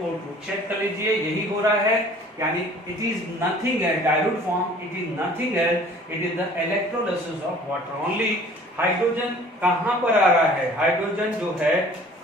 O2। चेक कर लीजिए, यही हो रहा है, यानी इट इज नथिंग है dilute form, it is nothing है, it is the electrolysis of water only. Hydrogen कहां पर आ रहा है? हाइड्रोजन जो है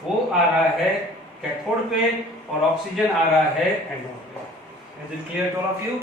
वो आ रहा है कैथोड पे, और ऑक्सीजन आ रहा है एनोड पे। Is it clear to all of you?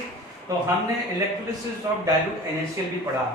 तो हमने इलेक्ट्रोलिसिस ऑफ डाइल्यूट NaCl भी पढ़ा।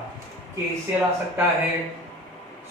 KCl आ सकता है,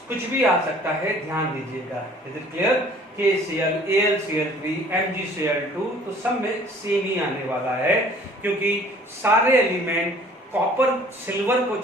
कुछ भी आ सकता है, ध्यान दीजिएगा। Is it clear? KCl, AlCl3, MgCl2, तो सब में सेम ही आने वाला है, क्योंकि सारे एलिमेंट कॉपर सिल्वर को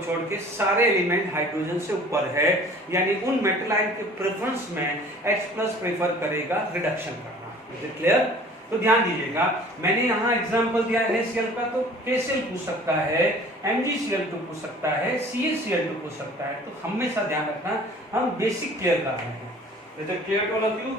छोड़ के सारे एलिमेंट हाइड्रोजन से ऊपर है, यानी उन मेटल आयन के प्रेफरेंस में H+ प्रेफर करेगा रिडक्शन करना। Is it clear? तो ध्यान दीजिएगा, मैंने यहाँ एग्जांपल दिया NaCl का, तो KCl पूछ सकता है, MgCl2 पूछ सकता है, CaCl2 पूछ सकता है। तो हमेशा ध्यान रखना, हम बेसिक क्लियर कर रहे हैं। Is it clear to all of you?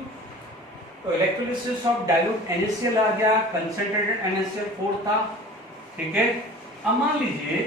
तो इलेक्ट्रोलिसिस ऑफ डाइल्यूट NaCl आ गया, कंसंट्रेटेड NaCl 4 था। ठीक है, अब मान लीजिए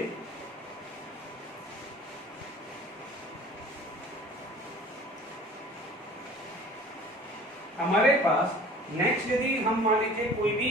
हमारे पास नेक्स्ट यदि हम मान लीजिए कोई भी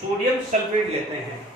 सोडियम सल्फेट लेते हैं,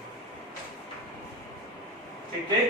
ठीक है,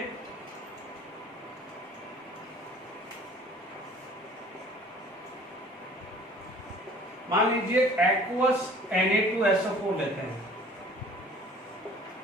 मान लीजिए एक्वस Na2SO4 लेते हैं,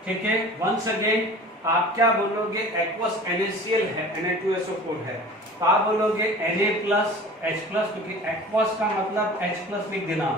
ठीक है। वंस अगेन आप क्या बोलोगे, एक्वस NaCl है, Na2SO4 है, तो आप बोलोगे Na+H+, क्योंकि एक्वस का मतलब H+ लिख देना,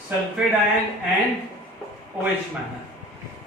sulphate ion and OH minus,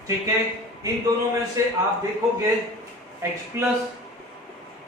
ठीक है। इन दोनों में से आप देखोगे H+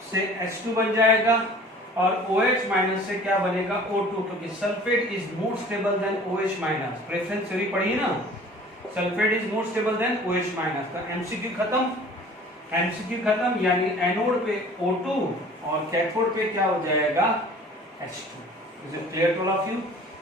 से H2 बन जाएगा और OH माइनस से क्या बनेगा, O2, क्योंकि sulphate is more stable then OH minus. Preference theory पढ़ी ना, sulphate is more stable then OH minus. तो एमसीक्यू खत्म, एमसीक्यू खत्म, यानी एनोड पे O2 और कैथोड पे क्या हो जाएगा, H2। Is it clear to all of you?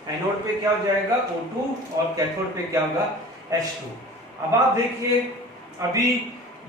Anode पे क्या हो जाएगा, O2 और कैथोड पे क्या होगा, H2। अब आप देखिए, अभी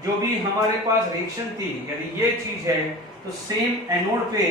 जो भी हमारे पास रिएक्शन थी, यदि ये चीज है तो सेम एनोड पे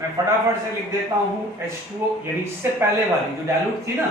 मैं फटाफट से लिख देता हूं H2O, यानी इससे पहले वाली जो डाइल्यूट थी ना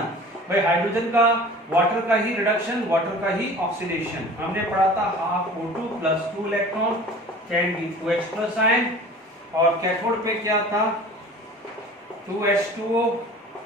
भाई, हाइड्रोजन का वाटर का ही रिडक्शन, वाटर का ही ऑक्सीडेशन। हमने पढ़ा था half O2 plus 2 electron can give 2H+ ion, और कैथोड पे क्या था, 2H2O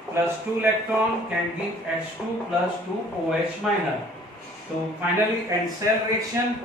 plus 2 electron can give H2 plus 2 OH minus. तो फाइनली एंड सेल रिएक्शन,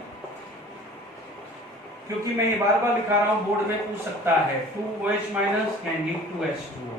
क्योंकि मैं ये बार बार लिखा रहा हूं, बोर्ड में पूछ सकता है, 2OH minus can give 2H2O।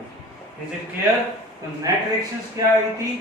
Is it clear? तो नेट रिएक्शंस क्या आई थी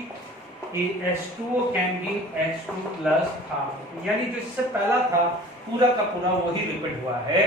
कि H2O can give H2 plus half, यानी जो इससे पहला था पूरा का पूरा वही रिपीट हुआ है,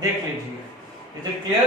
देख लीजिए। Is it clear?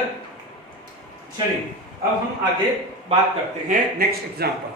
चलिए अब हम आगे बात करते हैं नेक्स्ट एग्जांपल।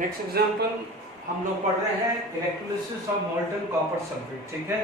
नेक्स्ट एग्जांपल हम लोग पढ़ रहे हैं electrolysis of molten copper sulphate, ठीक है।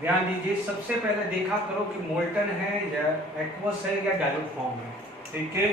ध्यान दीजिए, सबसे पहले देखा करो कि मोल्टन है या एक्वस है या डाइल्यूट फॉर्म है, ठीक है।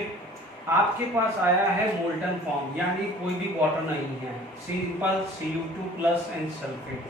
आपके पास आया है मोल्टन फॉर्म, यानी कोई भी वाटर नहीं है, simple Cu2 plus and sulphate,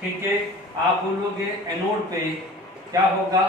ठीक है। आप बोलोगे एनोड पे क्या होगा,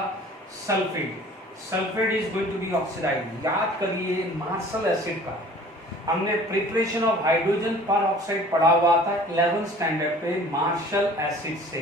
sulphate, sulphate is going to be oxidised. याद करिए मार्शल एसिड का हमने preparation of hydrogen peroxide पढ़ा हुआ था 11th स्टैंडर्ड पे, मार्शल एसिड से,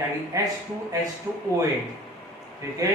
यानी H2H2O8, ठीक है,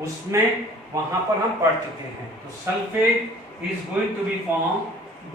उसमें वहां पर हम पढ़ चुके हैं। तो sulphate is going to be form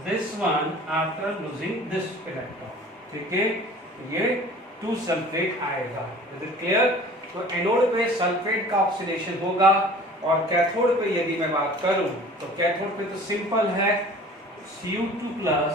this one after losing this electron, ठीक है, ये 2 सल्फेट आएगा। Is it clear? तो एनोड पे सल्फेट का ऑक्सीडेशन होगा, और कैथोड पे यदि मैं बात करूं तो कैथोड पे तो सिंपल है, Cu2 plus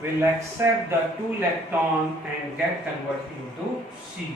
will accept the 2 electron and get converted into Cu।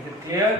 Is it clear?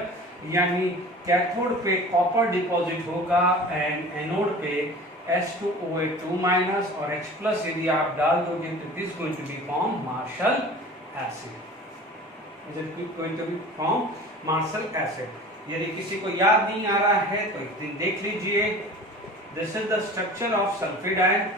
यानी कैथोड पे कॉपर डिपॉजिट होगा एंड एनोड पे H2OH2 माइनस और H+ यदि आप डाल दोगे तो this going to be form Marshall acid. Is it going to be form Marshall acid. यदि किसी को याद नहीं आ रहा है तो एक दिन देख लीजिए, this is the structure of sulphate ion,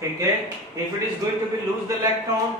ठीक है। If it is going to be lose the electron,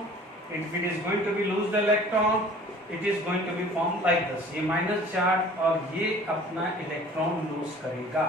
if it is going to be lose the electron, it is going to be form like this, ये minus charge और ये अपना electron lose करेगा।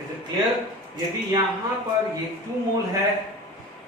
Is it clear? यदि यहाँ पर ये 2 मोल है,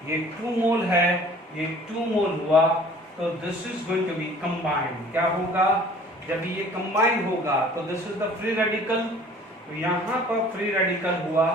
ये 2 मोल है, ये 2 मोल हुआ, तो this is going to be combined. क्या होगा जब ये कंबाइन होगा, तो this is the free radical, तो यहाँ पर फ्री रेडिकल हुआ,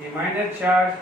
ये माइनस चार्ज,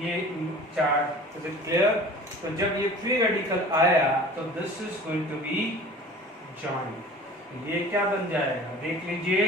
ये चार्ज। Is it clear? तो जब ये फ्री रेडिकल आया तो this is going to be joint, ये क्या बन जाएगा देख लीजिए,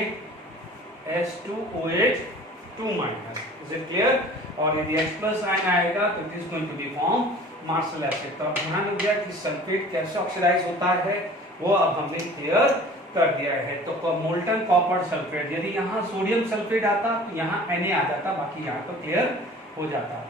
H2OH2 minus. Is it clear? और यदि H+ आयन आएगा तो it is going to be form Marshall acid. तो अब ध्यान रखिए कि सल्फेट कैसे ऑक्सीडाइज होता है वो अब हमने क्लियर कर दिया है। तो मोल्टन कॉपर सल्फेट, यदि यहाँ सोडियम सल्फेट आता तो यहाँ Na आ जाता, बाकी यहाँ तो क्लियर हो जाता,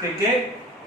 ठीक है।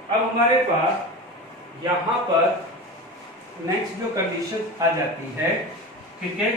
अब हमारे पास यहाँ पर नेक्स्ट जो कंडीशन आ जाती है, ठीक है,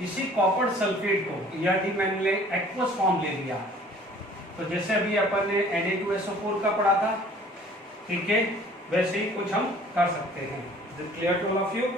इसी कॉपर सल्फेट को यदि मैंने एक्वस फॉर्म ले लिया, तो जैसे अभी अपन ने Na2SO4 का पढ़ा था, ठीक है, वैसे ही कुछ हम कर सकते हैं। Clear to all of you?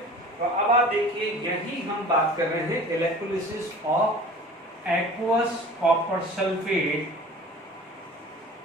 तो अब आप देखिए यही हम बात कर रहे हैं electrolysis of aqueous copper sulphate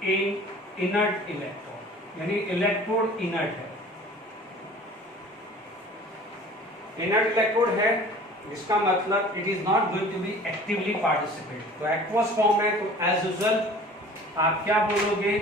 in inert electrode, यानी इलेक्ट्रोड इनर्ट है, इनर्ट इलेक्ट्रोड है, इसका मतलब it is not going to be actively participate. तो एक्वस फॉर्म है तो एज यूजुअल आप क्या बोलोगे,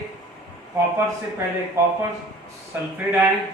कॉपर से पहले कॉपर सल्फेट आयन,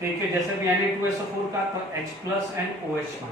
ठीक है, जैसे भी Na2SO4 का तो H+ एंड OH-।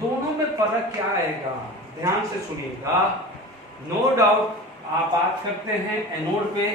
दोनों में फर्क क्या आएगा, ध्यान से सुनिएगा। नो डाउट आप बात करते हैं एनोड पे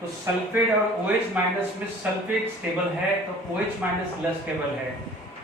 तो सल्फेट और OH- में सल्फेट स्टेबल है तो OH- लेस स्टेबल है,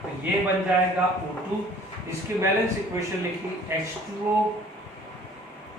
तो ये बन जाएगा O2। इसकी बैलेंस इक्वेशन लिखी H2O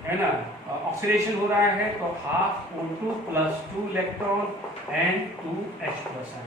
है ना, ऑक्सीडेशन हो रहा है तो half O2 + 2 electron and 2 H+ है।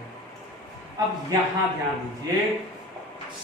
अब यहां ध्यान दीजिए,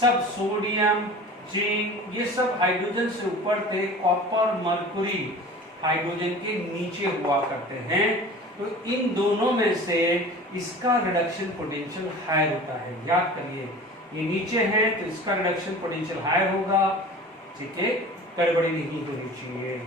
सब सोडियम जिंक ये सब हाइड्रोजन से ऊपर थे, कॉपर मरकुरी हाइड्रोजन के नीचे हुआ करते हैं, तो इन दोनों में से इसका रिडक्शन पोटेंशियल हायर होता है। याद करिए ये नीचे है तो इसका रिडक्शन पोटेंशियल हायर होगा, ठीक है, गड़बड़ी नहीं होनी चाहिए,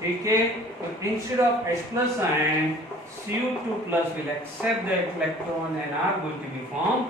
ठीक है। तो instead of H+ ion Cu2+ will accept that electron and are going to be form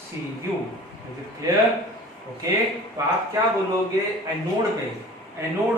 Cu। is it clear? Okay, तो आप क्या बोलोगे, एनोड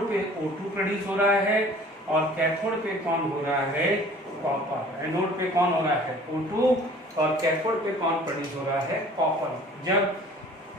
पे O2 प्रोड्यूस हो रहा है और कैथोड पे कौन हो रहा है, कॉपर। एनोड पे कौन हो रहा है, O2, और कैथोड पे कौन प्रोड्यूस हो रहा है, कॉपर। जब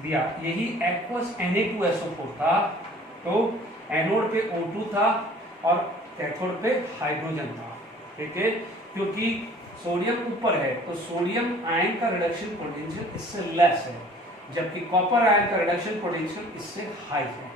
दिया यही एक्वस Na2SO4 था तो एनोड पे O2 था और कैथोड पे हाइड्रोजन था, ठीक है, क्योंकि सोडियम ऊपर है तो सोडियम आयन का रिडक्शन पोटेंशियल इससे लेस है, जबकि कॉपर आयन का रिडक्शन पोटेंशियल इससे हाई है,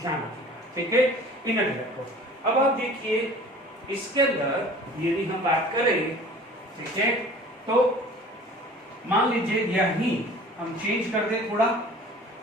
ध्यान रखिएगा, ठीक है। Inert electrode. अब आप देखिए इसके अंदर यदि हम बात करें, ठीक है, तो मान लीजिए यही हम चेंज कर दें थोड़ा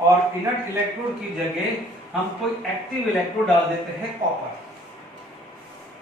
और इनर्ट इलेक्ट्रोड की जगह हम कोई एक्टिव इलेक्ट्रोड डाल देते हैं, कॉपर।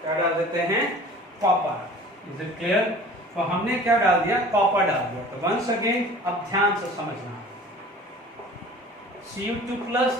क्या डाल देते हैं, कॉपर। Is it clear? तो हमने क्या डाल दिया, कॉपर डाल दिया। तो वंस अगेन अब ध्यान से समझना, Cu2+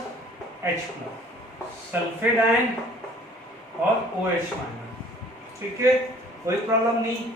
H+, सल्फेट आयन और OH-, ठीक है, कोई प्रॉब्लम नहीं।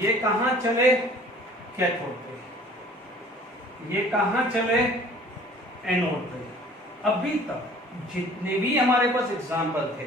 ये कहां चले, कैथोड पे, ये कहां चले, एनोड पे। अभी तक जितने भी हमारे पास एग्जाम्पल थे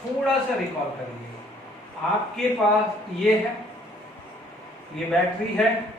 थोड़ा सा रिकॉल करिए। आपके पास ये है, ये बैटरी है,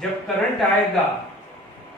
जब करंट आएगा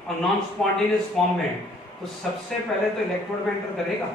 और नॉन स्पॉन्टेनियस फॉर्म में तो सबसे पहले तो इलेक्ट्रोड में एंटर करेगा।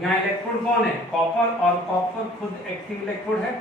यहाँ इलेक्ट्रोड कौन है, कॉपर, और कॉपर खुद एक्टिव इलेक्ट्रोड है।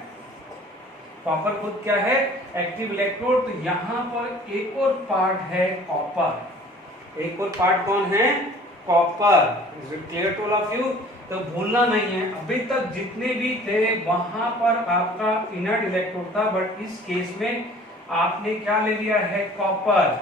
कॉपर खुद क्या है, एक्टिव इलेक्ट्रोड। तो यहाँ पर एक और पार्ट है कॉपर, एक और पार्ट कौन है, copper. Is it clear to all of you? तो भूलना नहीं है, अभी तक जितने भी थे वहां पर आपका इनर्ट इलेक्ट्रोड था, बट इस केस में आपने क्या ले लिया है, कॉपर,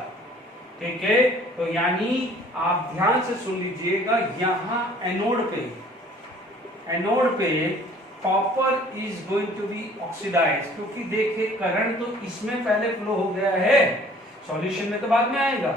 ठीक है। तो यानी आप ध्यान से सुन लीजिएगा, यहां एनोड पे copper is going to be oxidise, क्योंकि देखिए करंट तो इसमें पहले फ्लो हो गया है, सॉल्यूशन में तो बाद में आएगा।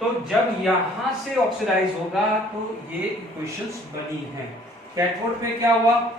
तो जब यहां से ऑक्सीडाइज होगा तो ये इक्वेशंस बनी हैं। कैथोड पे क्या हुआ,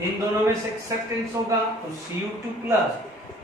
इन दोनों में से एक्सेप्टेंस होगा, तो Cu2+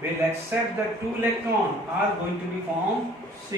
will accept the 2 electron are going to be form C।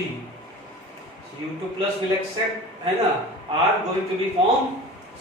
Cu2+ will accept, है ना, are going to be form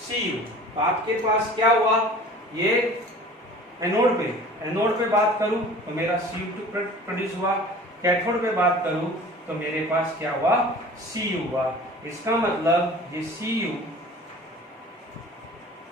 Cu। तो आपके पास क्या हुआ, ये एनोड पे बात करूं तो मेरा Cu2 प्रोड्यूस हुआ, कैथोड पे बात करूं तो मेरे पास क्या हुआ, Cu हुआ। इसका मतलब ये Cu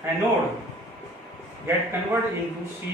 anode gate convert into Cu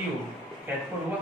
cathode हुआ।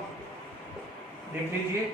देख लीजिए,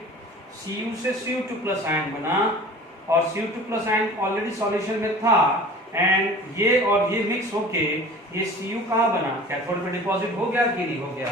Cu से Cu2+ आयन बना और Cu2+ आयन ऑलरेडी सॉल्यूशन में था, एंड ये और ये मिक्स होके ये Cu कहां बना, कैथोड पे डिपॉजिट हो गया कि नहीं हो गया।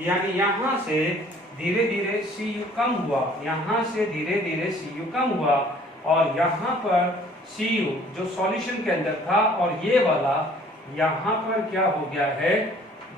यानी यहां से धीरे धीरे Cu कम हुआ, यहां से धीरे धीरे Cu कम हुआ, और यहां पर Cu जो सॉल्यूशन के अंदर था और ये वाला यहां पर क्या हो गया है,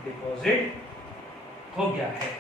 डिपॉजिट हो गया है।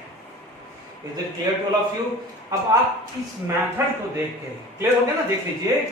Is it clear to all of you? अब आप इस मेथड को देख के क्लियर हो गया ना, देख लीजिए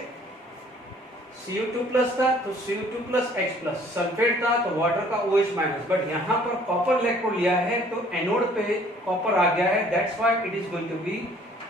Cu2 प्लस था तो Cu2 plus H plus, sulphate था तो वाटर का OH माइनस, बट यहाँ पर कॉपर इलेक्ट्रोड लिया है तो एनोड पे कॉपर आ गया है, that's why it is going to be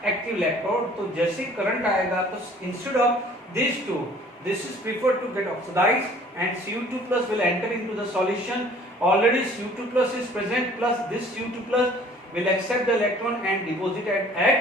active electrode. तो जैसे करंट आएगा तो instead of this two, this is preferred to get oxidized and Cu2 plus will enter into the solution. Already Cu2 plus is present, plus this Cu2 plus will accept the electron and deposit it at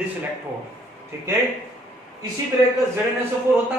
this electrode. ठीक है, इसी तरह का ZnSO4 होता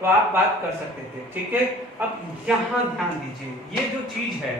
तो आप बात कर सकते थे। ठीक है, अब यहाँ ध्यान दीजिए, ये जो चीज है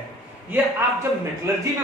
ये आप जब मेटलर्जी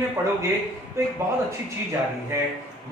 में पढ़ोगे तो एक बहुत अच्छी चीज आ रही है।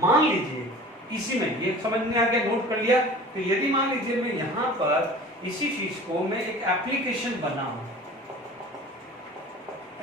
मान लीजिए इसी में ये समझ में आ गया, नोट कर लिया। तो यदि मान लीजिए मैं यहाँ पर इसी चीज को मैं एक एप्लीकेशन बनाऊं,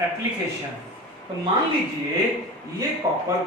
एप्लीकेशन, तो मान लीजिए ये कॉपर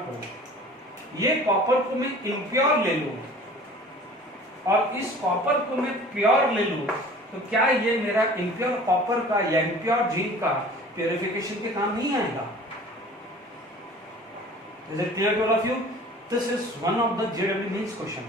को मैं इम्प्योर ले लूं और इस कॉपर को मैं प्योर ले लूं, तो क्या ये मेरा इम्प्योर कॉपर का या इम्प्योर जिंक का प्योरिफिकेशन के काम नहीं आएगा? Is it clear to all of you? This is one of the JEE mains question.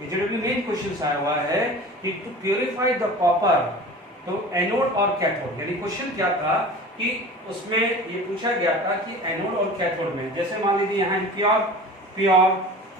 ये JEE main क्वेश्चन आया हुआ है कि to purify the copper, तो एनोड और कैथोड, यानी क्वेश्चन क्या था कि उसमें ये पूछा गया था कि एनोड और कैथोड में, जैसे मान लीजिए यहाँ impure, pure,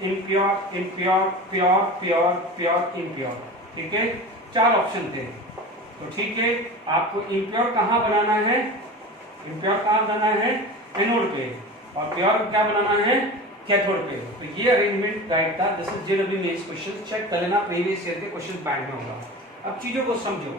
impure, impure, pure, pure, pure, impure, ठीक है, 4 ऑप्शन थे। तो ठीक है, आपको इम्प्योर कहाँ बनाना है? इम्प्योर कहाँ बनाना है? एनोड पे, और प्योर क्या बनाना है? कैथोड पे। तो ये अरेंजमेंट गाइड था। This is JEE mains question, check कर लेना, प्रीवियस ईयर के क्वेश्चन बैंक में होगा। अब चीजों को समझो,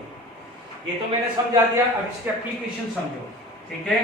ये तो मैंने समझा दिया, अब इसके एप्लीकेशन समझो। ठीक है,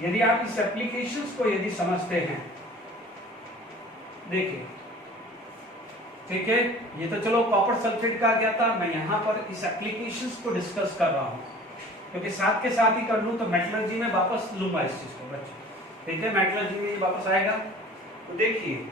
यदि आप इस एप्लीकेशंस को यदि समझते हैं, देखिए, ठीक है, ये तो चलो कॉपर सल्फेट का गया था, मैं यहाँ पर इस एप्लीकेशंस को डिस्कस कर रहा हूँ, क्योंकि साथ के साथ ही कर लूँ तो मेटलर्जी में वापस लूंगा इस चीज को बच्चे। ठीक है, मेटलर्जी में वापस आएगा। तो देखिए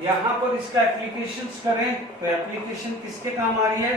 यहाँ पर इसका एप्लीकेशंस करें तो एप्लीकेशन किसके काम आ रही है?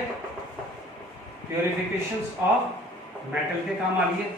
प्योरिफिकेशंस ऑफ मेटल के काम आ रही है।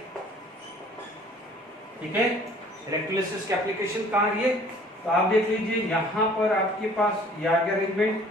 ठीक है, इलेक्ट्रोलिसिस की एप्लीकेशन कहाँ आ रही है? तो आप देख लीजिए यहाँ पर आपके पास ये आ गया अरेंजमेंट,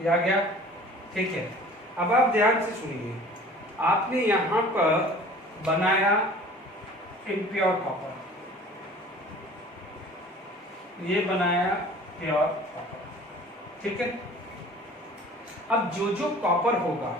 आ गया। ठीक है, अब आप ध्यान से सुनिए, आपने यहां पर बनाया इम्प्योर कॉपर, ये बनाया प्योर कॉपर। ठीक है, अब जो कॉपर होगा,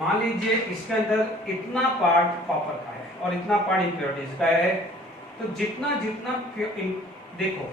मान लीजिए इसके अंदर इतना पार्ट कॉपर का है और इतना पार्ट इम्प्योरिटीज का है, तो जितना देखो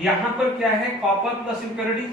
यहां पर क्या है? कॉपर प्लस इम्प्योरिटी,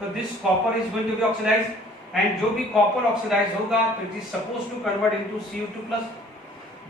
तो this copper is going to be oxidised, and जो भी कॉपर ऑक्सीडाइज होगा तो it is suppose to convert into Cu2 plus.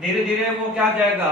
धीरे धीरे वो क्या जाएगा,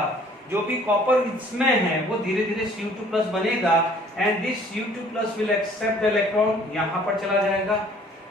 जो भी कॉपर इसमें है वो धीरे धीरे Cu2 प्लस बनेगा, and this Cu2 plus will accept the electron, यहां पर चला जाएगा।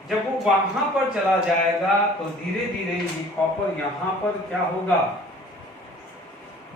जब वो वहां पर चला जाएगा तो धीरे धीरे ये कॉपर यहां पर क्या होगा?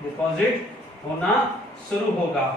डिपॉजिट होना शुरू होगा।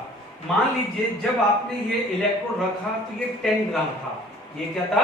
मान लीजिए जब आपने ये इलेक्ट्रोड रखा तो ये 10 ग्राम था, ये क्या था?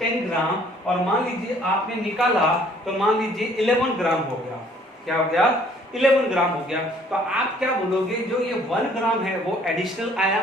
10 ग्राम, और मान लीजिए आपने निकाला तो मान लीजिए 11 ग्राम हो गया। क्या हो गया? 11 ग्राम हो गया। तो आप क्या बोलोगे, जो ये 1 ग्राम है वो एडिशनल आया।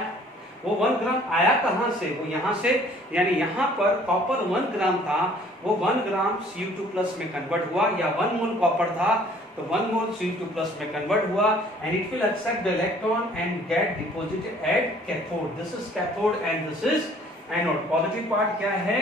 वो 1 ग्राम आया कहां से? वो यहां से, यानी यहां पर कॉपर 1 ग्राम था, वो 1 ग्राम Cu2 प्लस में कन्वर्ट हुआ, या 1 मोल कॉपर था तो 1 मोल Cu2 प्लस में कन्वर्ट हुआ, and it will accept the electron and get deposited at cathode. This is cathode and this is anode. Positive part क्या है?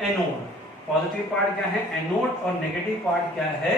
एनोड। पॉजिटिव पार्ट क्या है? एनोड, और नेगेटिव पार्ट क्या है?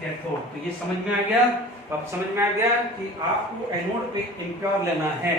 कैथोड। तो ये समझ में आ गया। अब समझ में आ गया कि आपको एनोड पे इम्प्योर लेना है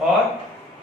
और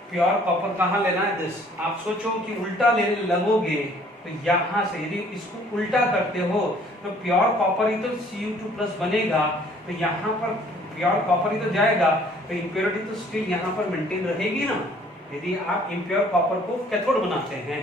प्योर कॉपर कहाँ लेना है? दिस। आप सोचो कि उल्टा लेने लगोगे तो यहां से यदि इसको उल्टा करते हो तो प्योर कॉपर ही तो Cu2 प्लस बनेगा, तो यहाँ पर प्योर कॉपर ही तो जाएगा, तो इम्प्योरिटी तो स्टिल यहाँ पर मेंटेन रहेगी ना, यदि आप इम्प्योर कॉपर को कैथोड बनाते हैं।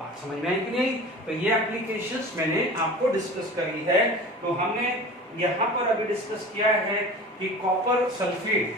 बात समझ में आई कि नहीं? तो ये एप्लीकेशंस मैंने आपको डिस्कस करी है। तो हमने यहाँ पर अभी डिस्कस किया है कि कॉपर सल्फेट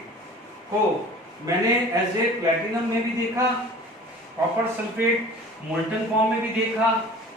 को मैंने एज ए प्लेटिनम में भी देखा, कॉपर सल्फेट मोल्टन फॉर्म में भी देखा,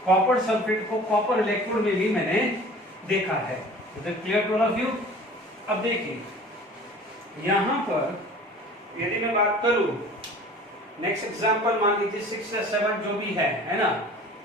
कॉपर सल्फेट को कॉपर इलेक्ट्रोड में भी मैंने देखा है। Is it clear to all of you? अब देखिए यहां पर यदि मैं बात करूं, नेक्स्ट एग्जांपल मान लीजिए 6 या 7 जो भी है ना,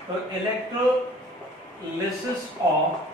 तो electrolysis of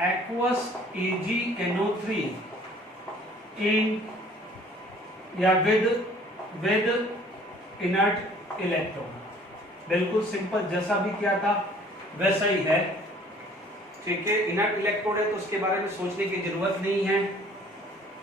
aqueous AgNO3 in या with inert electron, बिल्कुल सिंपल जैसा भी किया था वैसा ही है। ठीक है, इनर्ट इलेक्ट्रोड है तो उसके बारे में सोचने की जरूरत नहीं है।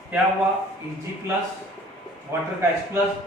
क्या हुआ, Eg प्लस वाटर का H प्लस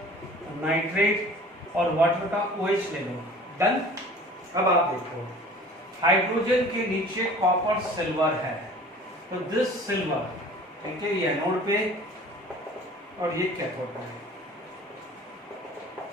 नाइट्रेट और वाटर का OH ले लो, डन। अब आप देखो हाइड्रोजन के नीचे कॉपर सिल्वर है, तो दिस सिल्वर, ठीक है, ये एनोड पे और ये कैथोड पे।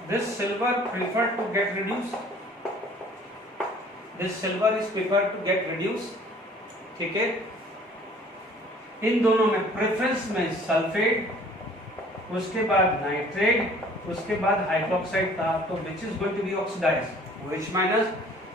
This silver prefer to get reduce, this silver is prefer to get reduce. ठीक है, इन दोनों में प्रेफरेंस में सल्फेट, उसके बाद नाइट्रेट, उसके बाद हाइड्रोक्साइड था, तो which is going to be oxidised, OH minus.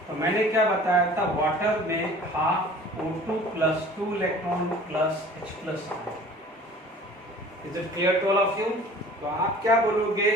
तो मैंने क्या बताया था, वाटर में half O2 plus 2 electron plus H plus. Is it clear to all of you? तो आप क्या बोलोगे,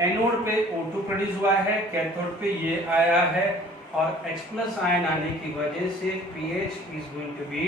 एनोड पे O2 प्रोड्यूस हुआ है, कैथोड पे ये आया है, और H प्लस आयन आने की वजह से pH is going to be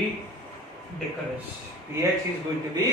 decrease, pH is going to be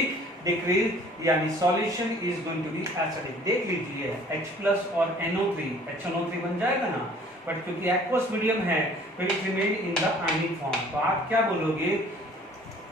decrease, यानी solution is going to be acidic. देख लीजिए H प्लस और NO3, HNO3 बन जाएगा ना, बट क्योंकि एक्वस मीडियम है तो it remain in the ionic form. तो आप क्या बोलोगे,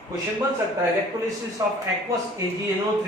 क्वेश्चन बन सकता है electrolysis of aqueous AgNO3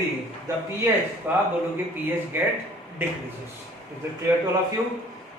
the pH, तो आप बोलोगे pH get decreases. Is it clear to all of you?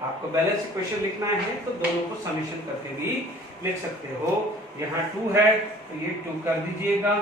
आपको बैलेंस इक्वेशन लिखना है तो दोनों को समेशन करके भी लिख सकते हो। यहाँ 2 है तो ये 2 कर दीजिएगा,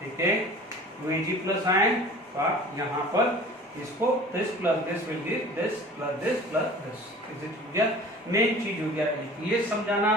ठीक है, Ag प्लस आयन, आप यहाँ पर इसको this plus this will give this plus this plus this. Is it clear? Main चीज हो गया ये समझाना,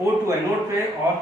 O2 एनोड पे और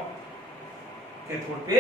कैथोड पे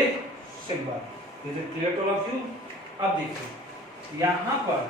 silver. Is it clear to all of you? अब देखिए यहाँ पर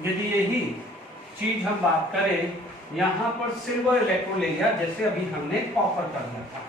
यदि यही चीज हम बात करें, यहाँ पर सिल्वर इलेक्ट्रॉन ले लिया जैसे अभी हमने कॉपर कर लिया था,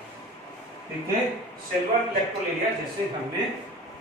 ठीक है, सिल्वर इलेक्ट्रॉन ले लिया जैसे हमने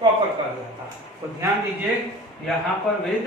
कॉपर कर लिया था। तो ध्यान दीजिए यहाँ पर with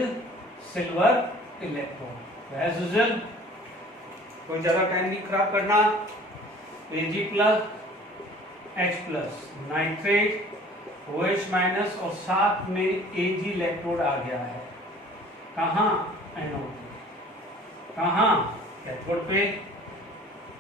silver electron, as usual कोई ज्यादा टाइम नहीं खराब करना, Ag plus H plus nitrate OH minus और साथ में Ag इलेक्ट्रोड आ गया है, कहाँ, एनोड, कहाँ, कैथोड पे।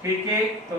ठीक है, तो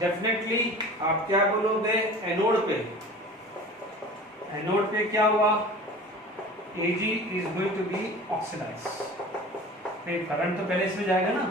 डेफिनेटली आप क्या बोलोगे, एनोड पे, एनोड पे क्या हुआ, Ag is going to be oxidise, current तो पहले इसमें जाएगा ना,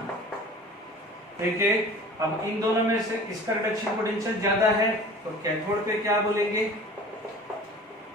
ठीक है। अब इन दोनों में से इसका रिडक्शन पोटेंशियल ज्यादा है तो कैथोड पे क्या बोलेंगे,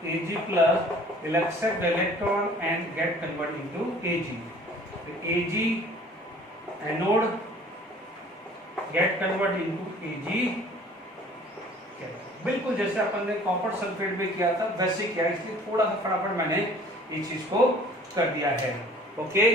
Ag plus will accept the electron and get converted into Ag. Ag anode get converted into Ag, बिल्कुल जैसे अपन ने कॉपर सल्फेट में किया था वैसे किया, इसलिए थोड़ा सा फटाफट मैंने इस चीज को कर दिया है। ओके,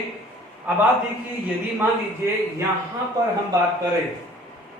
अब आप देखिए यदि मान लीजिए यहां पर हम बात करें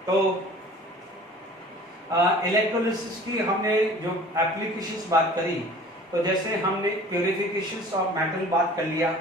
तो इलेक्ट्रोलिसिस की हमने जो एप्लीकेशंस बात करी, तो जैसे हमने प्यूरिफिकेशन ऑफ मेटल बात कर लिया,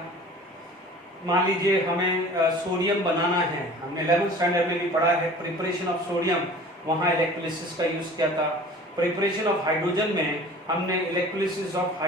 मान लीजिए हमें सोडियम बनाना है, हमने 11th स्टैंडर्ड में भी पढ़ा है प्रिपरेशन ऑफ सोडियम, वहां इलेक्ट्रोलिसिस का यूज किया था। प्रिपरेशन ऑफ हाइड्रोजन में हमने इलेक्ट्रोलिसिस ऑफ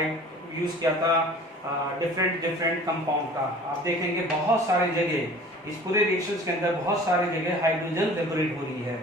यूज किया था डिफरेंट कंपाउंड का। आप देखेंगे बहुत सारी जगह इस पूरे रिएक्शंस के अंदर बहुत सारी जगह हाइड्रोजन लिबरेट हो रही है।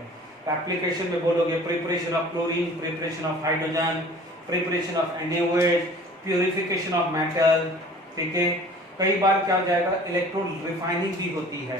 एप्लीकेशन में बोलोगे preparation of chlorine, preparation of hydrogen, preparation of NaOH, purification of metal, ठीक है। कई बार क्या हो जाएगा, इलेक्ट्रो रिफाइनिंग भी होती है,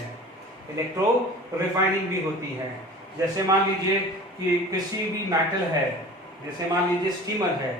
इलेक्ट्रो रिफाइनिंग भी होती है। जैसे मान लीजिए कि किसी भी मेटल है, जैसे मान लीजिए स्टीमर है,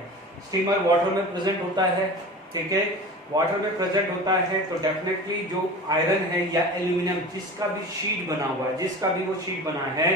स्टीमर वाटर में प्रेजेंट होता है, ठीक है, वाटर में प्रेजेंट होता है तो डेफिनेटली जो आयरन है या एल्यूमिनियम जिसका भी शीट बना हुआ है, जिसका भी वो शीट बना है,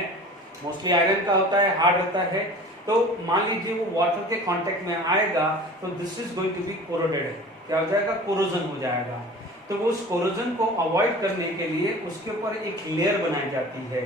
मोस्टली आयरन का होता है, हार्ड होता है, तो मान लीजिए वो वाटर के कांटेक्ट में आएगा तो this is going to be corroded, क्या हो जाएगा, कोरोजन हो जाएगा। तो वो उस कोरोजन को अवॉइड करने के लिए उसके ऊपर एक लेयर बनाई जाती है।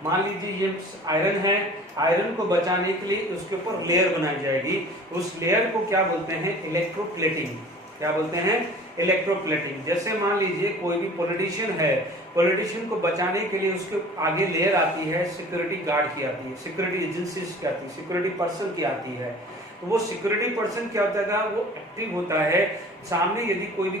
मान लीजिए ये आयरन है, आयरन को बचाने के लिए उसके ऊपर लेयर बनाई जाएगी। उस लेयर को क्या बोलते हैं, इलेक्ट्रोप्लेटिंग। क्या बोलते हैं, इलेक्ट्रोप्लेटिंग। जैसे मान लीजिए कोई भी पॉलिटिशियन है, पॉलिटिशियन को बचाने के लिए उसके आगे लेयर आती है, सिक्योरिटी गार्ड की आती है, सिक्योरिटी एजेंसीज की आती है, सिक्योरिटी पर्सन की आती है। तो वो सिक्योरिटी पर्सन क्या होता है, वो एक्टिव होता है, सामने यदि कोई भी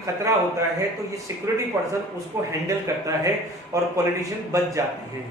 खतरा होता है तो ये सिक्योरिटी पर्सन उसको हैंडल करता है और पॉलिटिशियन बच जाते हैं।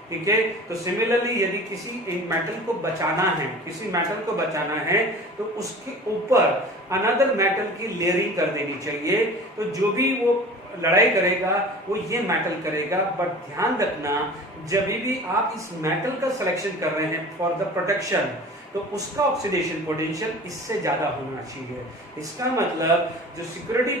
ठीक है, तो सिमिलरली यदि किसी मेटल को बचाना है, किसी मेटल को बचाना है तो उसके ऊपर अनदर मेटल की लेयरिंग कर देनी चाहिए। तो जो भी वो लड़ाई करेगा वो ये मेटल करेगा। बट ध्यान रखना, जब भी आप इस मेटल का सिलेक्शन कर रहे हैं फॉर द प्रोटेक्शन, तो उसका ऑक्सीडेशन पोटेंशियल इससे ज्यादा होना चाहिए। इसका मतलब जो security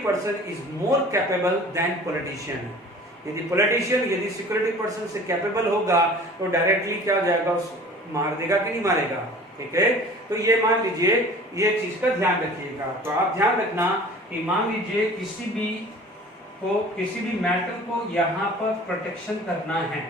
person is more capable than politician. यदि पॉलिटिशियन यदि सिक्योरिटी पर्सन से कैपेबल होगा तो डायरेक्टली क्या हो जाएगा, उस मार देगा कि नहीं मारेगा। ठीक है, तो ये मान लीजिए, ये चीज का ध्यान रखिएगा। तो आप ध्यान रखना कि मान लीजिए किसी भी मेटल को यहाँ पर प्रोटेक्शन करना है,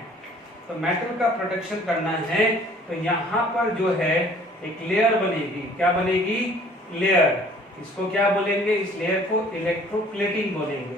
तो मेटल का प्रोटेक्शन करना है तो यहाँ पर जो है एक लेयर बनेगी। क्या बनेगी, लेयर। इसको क्या बोलेंगे, इस लेयर को इलेक्ट्रोप्लेटिंग बोलेंगे।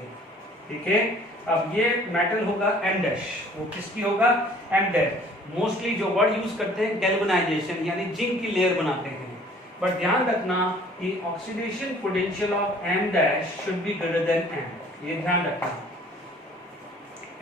ठीक है, अब ये मेटल होगा एम डैश, वो किसकी होगा, एम डैश। मोस्टली जो वर्ड यूज करते हैं गैल्वेनाइजेशन, यानी जिंक की लेयर बनाते हैं। बट ध्यान रखना कि oxidation potential of M dash should be greater than M, ये ध्यान रखना,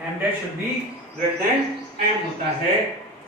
M dash should be greater than M होता है।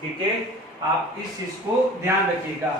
ठीक है, आप इस चीज को ध्यान रखिएगा।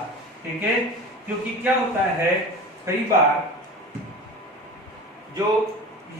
ठीक है, क्योंकि क्या होता है, कई बार जो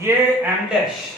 ये एम डैश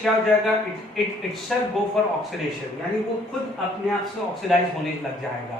क्या हो जाएगा, it itself go for oxidation, यानी वो खुद अपने आप से ऑक्सीडाइज होने लग जाएगा।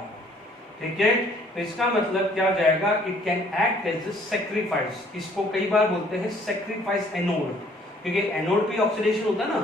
ठीक है, तो इसका मतलब क्या हो जाएगा, it can act as a sacrifice. इसको कई बार बोलते हैं सैक्रिफाइस एनोड, क्योंकि एनोड पे ऑक्सीडेशन होता है ना,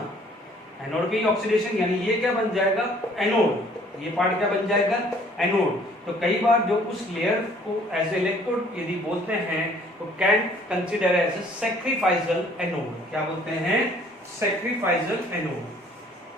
एनोड पे ऑक्सीडेशन, यानी ये क्या बन जाएगा, एनोड। ये पार्ट क्या बन जाएगा, एनोड। तो कई बार जो उस लेयर को एज इलेक्ट्रोड यदि बोलते हैं तो can consider as a sacrificial anode. क्या बोलते हैं, सैक्रिफाइसल एनोड,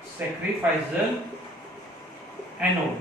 सैक्रिफाइसल एनोड।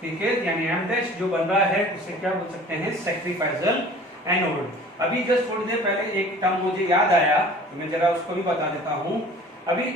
ठीक है, यानी एम डैश जो बन रहा है उसे क्या बोल सकते हैं, सैक्रिफाइसल एनोड। अभी जस्ट थोड़ी देर पहले एक टर्म मुझे याद आया, तो मैं जरा उसको भी बता देता हूं। अभी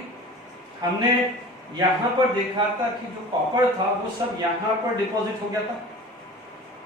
हमने यहां पर देखा था कि जो कॉपर था वो सब यहां पर डिपॉजिट हो गया था।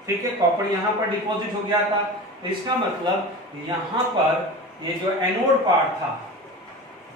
ठीक है, कॉपर यहां पर डिपॉजिट हो गया था, तो इसका मतलब यहां पर ये जो एनोड पार्ट था,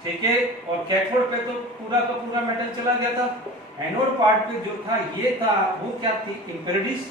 ठीक है, और कैथोड पे तो पूरा का पूरा मेटल चला गया था। एनोड पार्ट पे जो था ये था, वो क्या थी, इम्प्योरिटीज।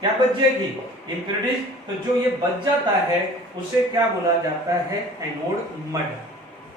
क्या बच जाएगी, इम्प्योरिटीज। तो जो ये बच जाता है उसे क्या बोला जाता है, एनोड मड।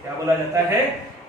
क्या बोला जाता है,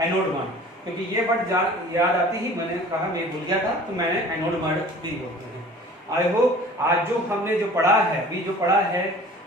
एनोड मड। क्योंकि ये वर्ड याद आती ही मैंने कहा, मैं भूल गया था, तो मैंने एनोड मड भी बोलते हैं। आई होप आज जो हमने जो पढ़ा है, अभी जो पढ़ा है,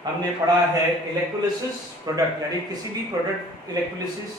हमने पढ़ा है इलेक्ट्रोलिसिस प्रोडक्ट, यानी किसी भी प्रोडक्ट इलेक्ट्रोलिसिस,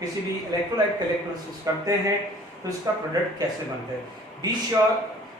किसी भी इलेक्ट्रोलाइट का इलेक्ट्रोलिसिस करते हैं तो इसका प्रोडक्ट कैसे बनता है। बी श्योर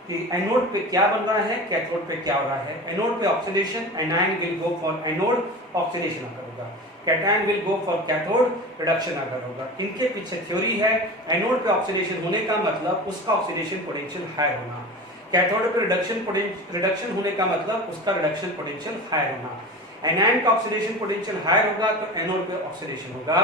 कि एनोड पे क्या बन रहा है, कैथोड पे क्या हो रहा है। एनोड पे oxidation, anion will go for anode, oxidation अगर होगा। Cation will go for cathode, reduction अगर होगा। इनके पीछे थ्योरी है, एनोड पे ऑक्सीडेशन होने का मतलब उसका ऑक्सीडेशन पोटेंशियल हाई होना, कैथोड पे रिडक्शन होने का मतलब उसका रिडक्शन पोटेंशियल हाई होना। एनायन का ऑक्सीडेशन पोटेंशियल हाई होगा तो एनोड पे ऑक्सीडेशन होगा,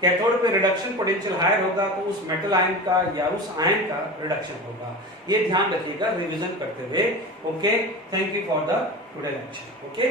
कैथोड पे रिडक्शन पोटेंशियल हाई होगा तो उस मेटल आयन का या उस आयन का रिडक्शन होगा। ये ध्यान रखिएगा रिवीजन करते हुए। Okay, thank you for the today lecture. Okay.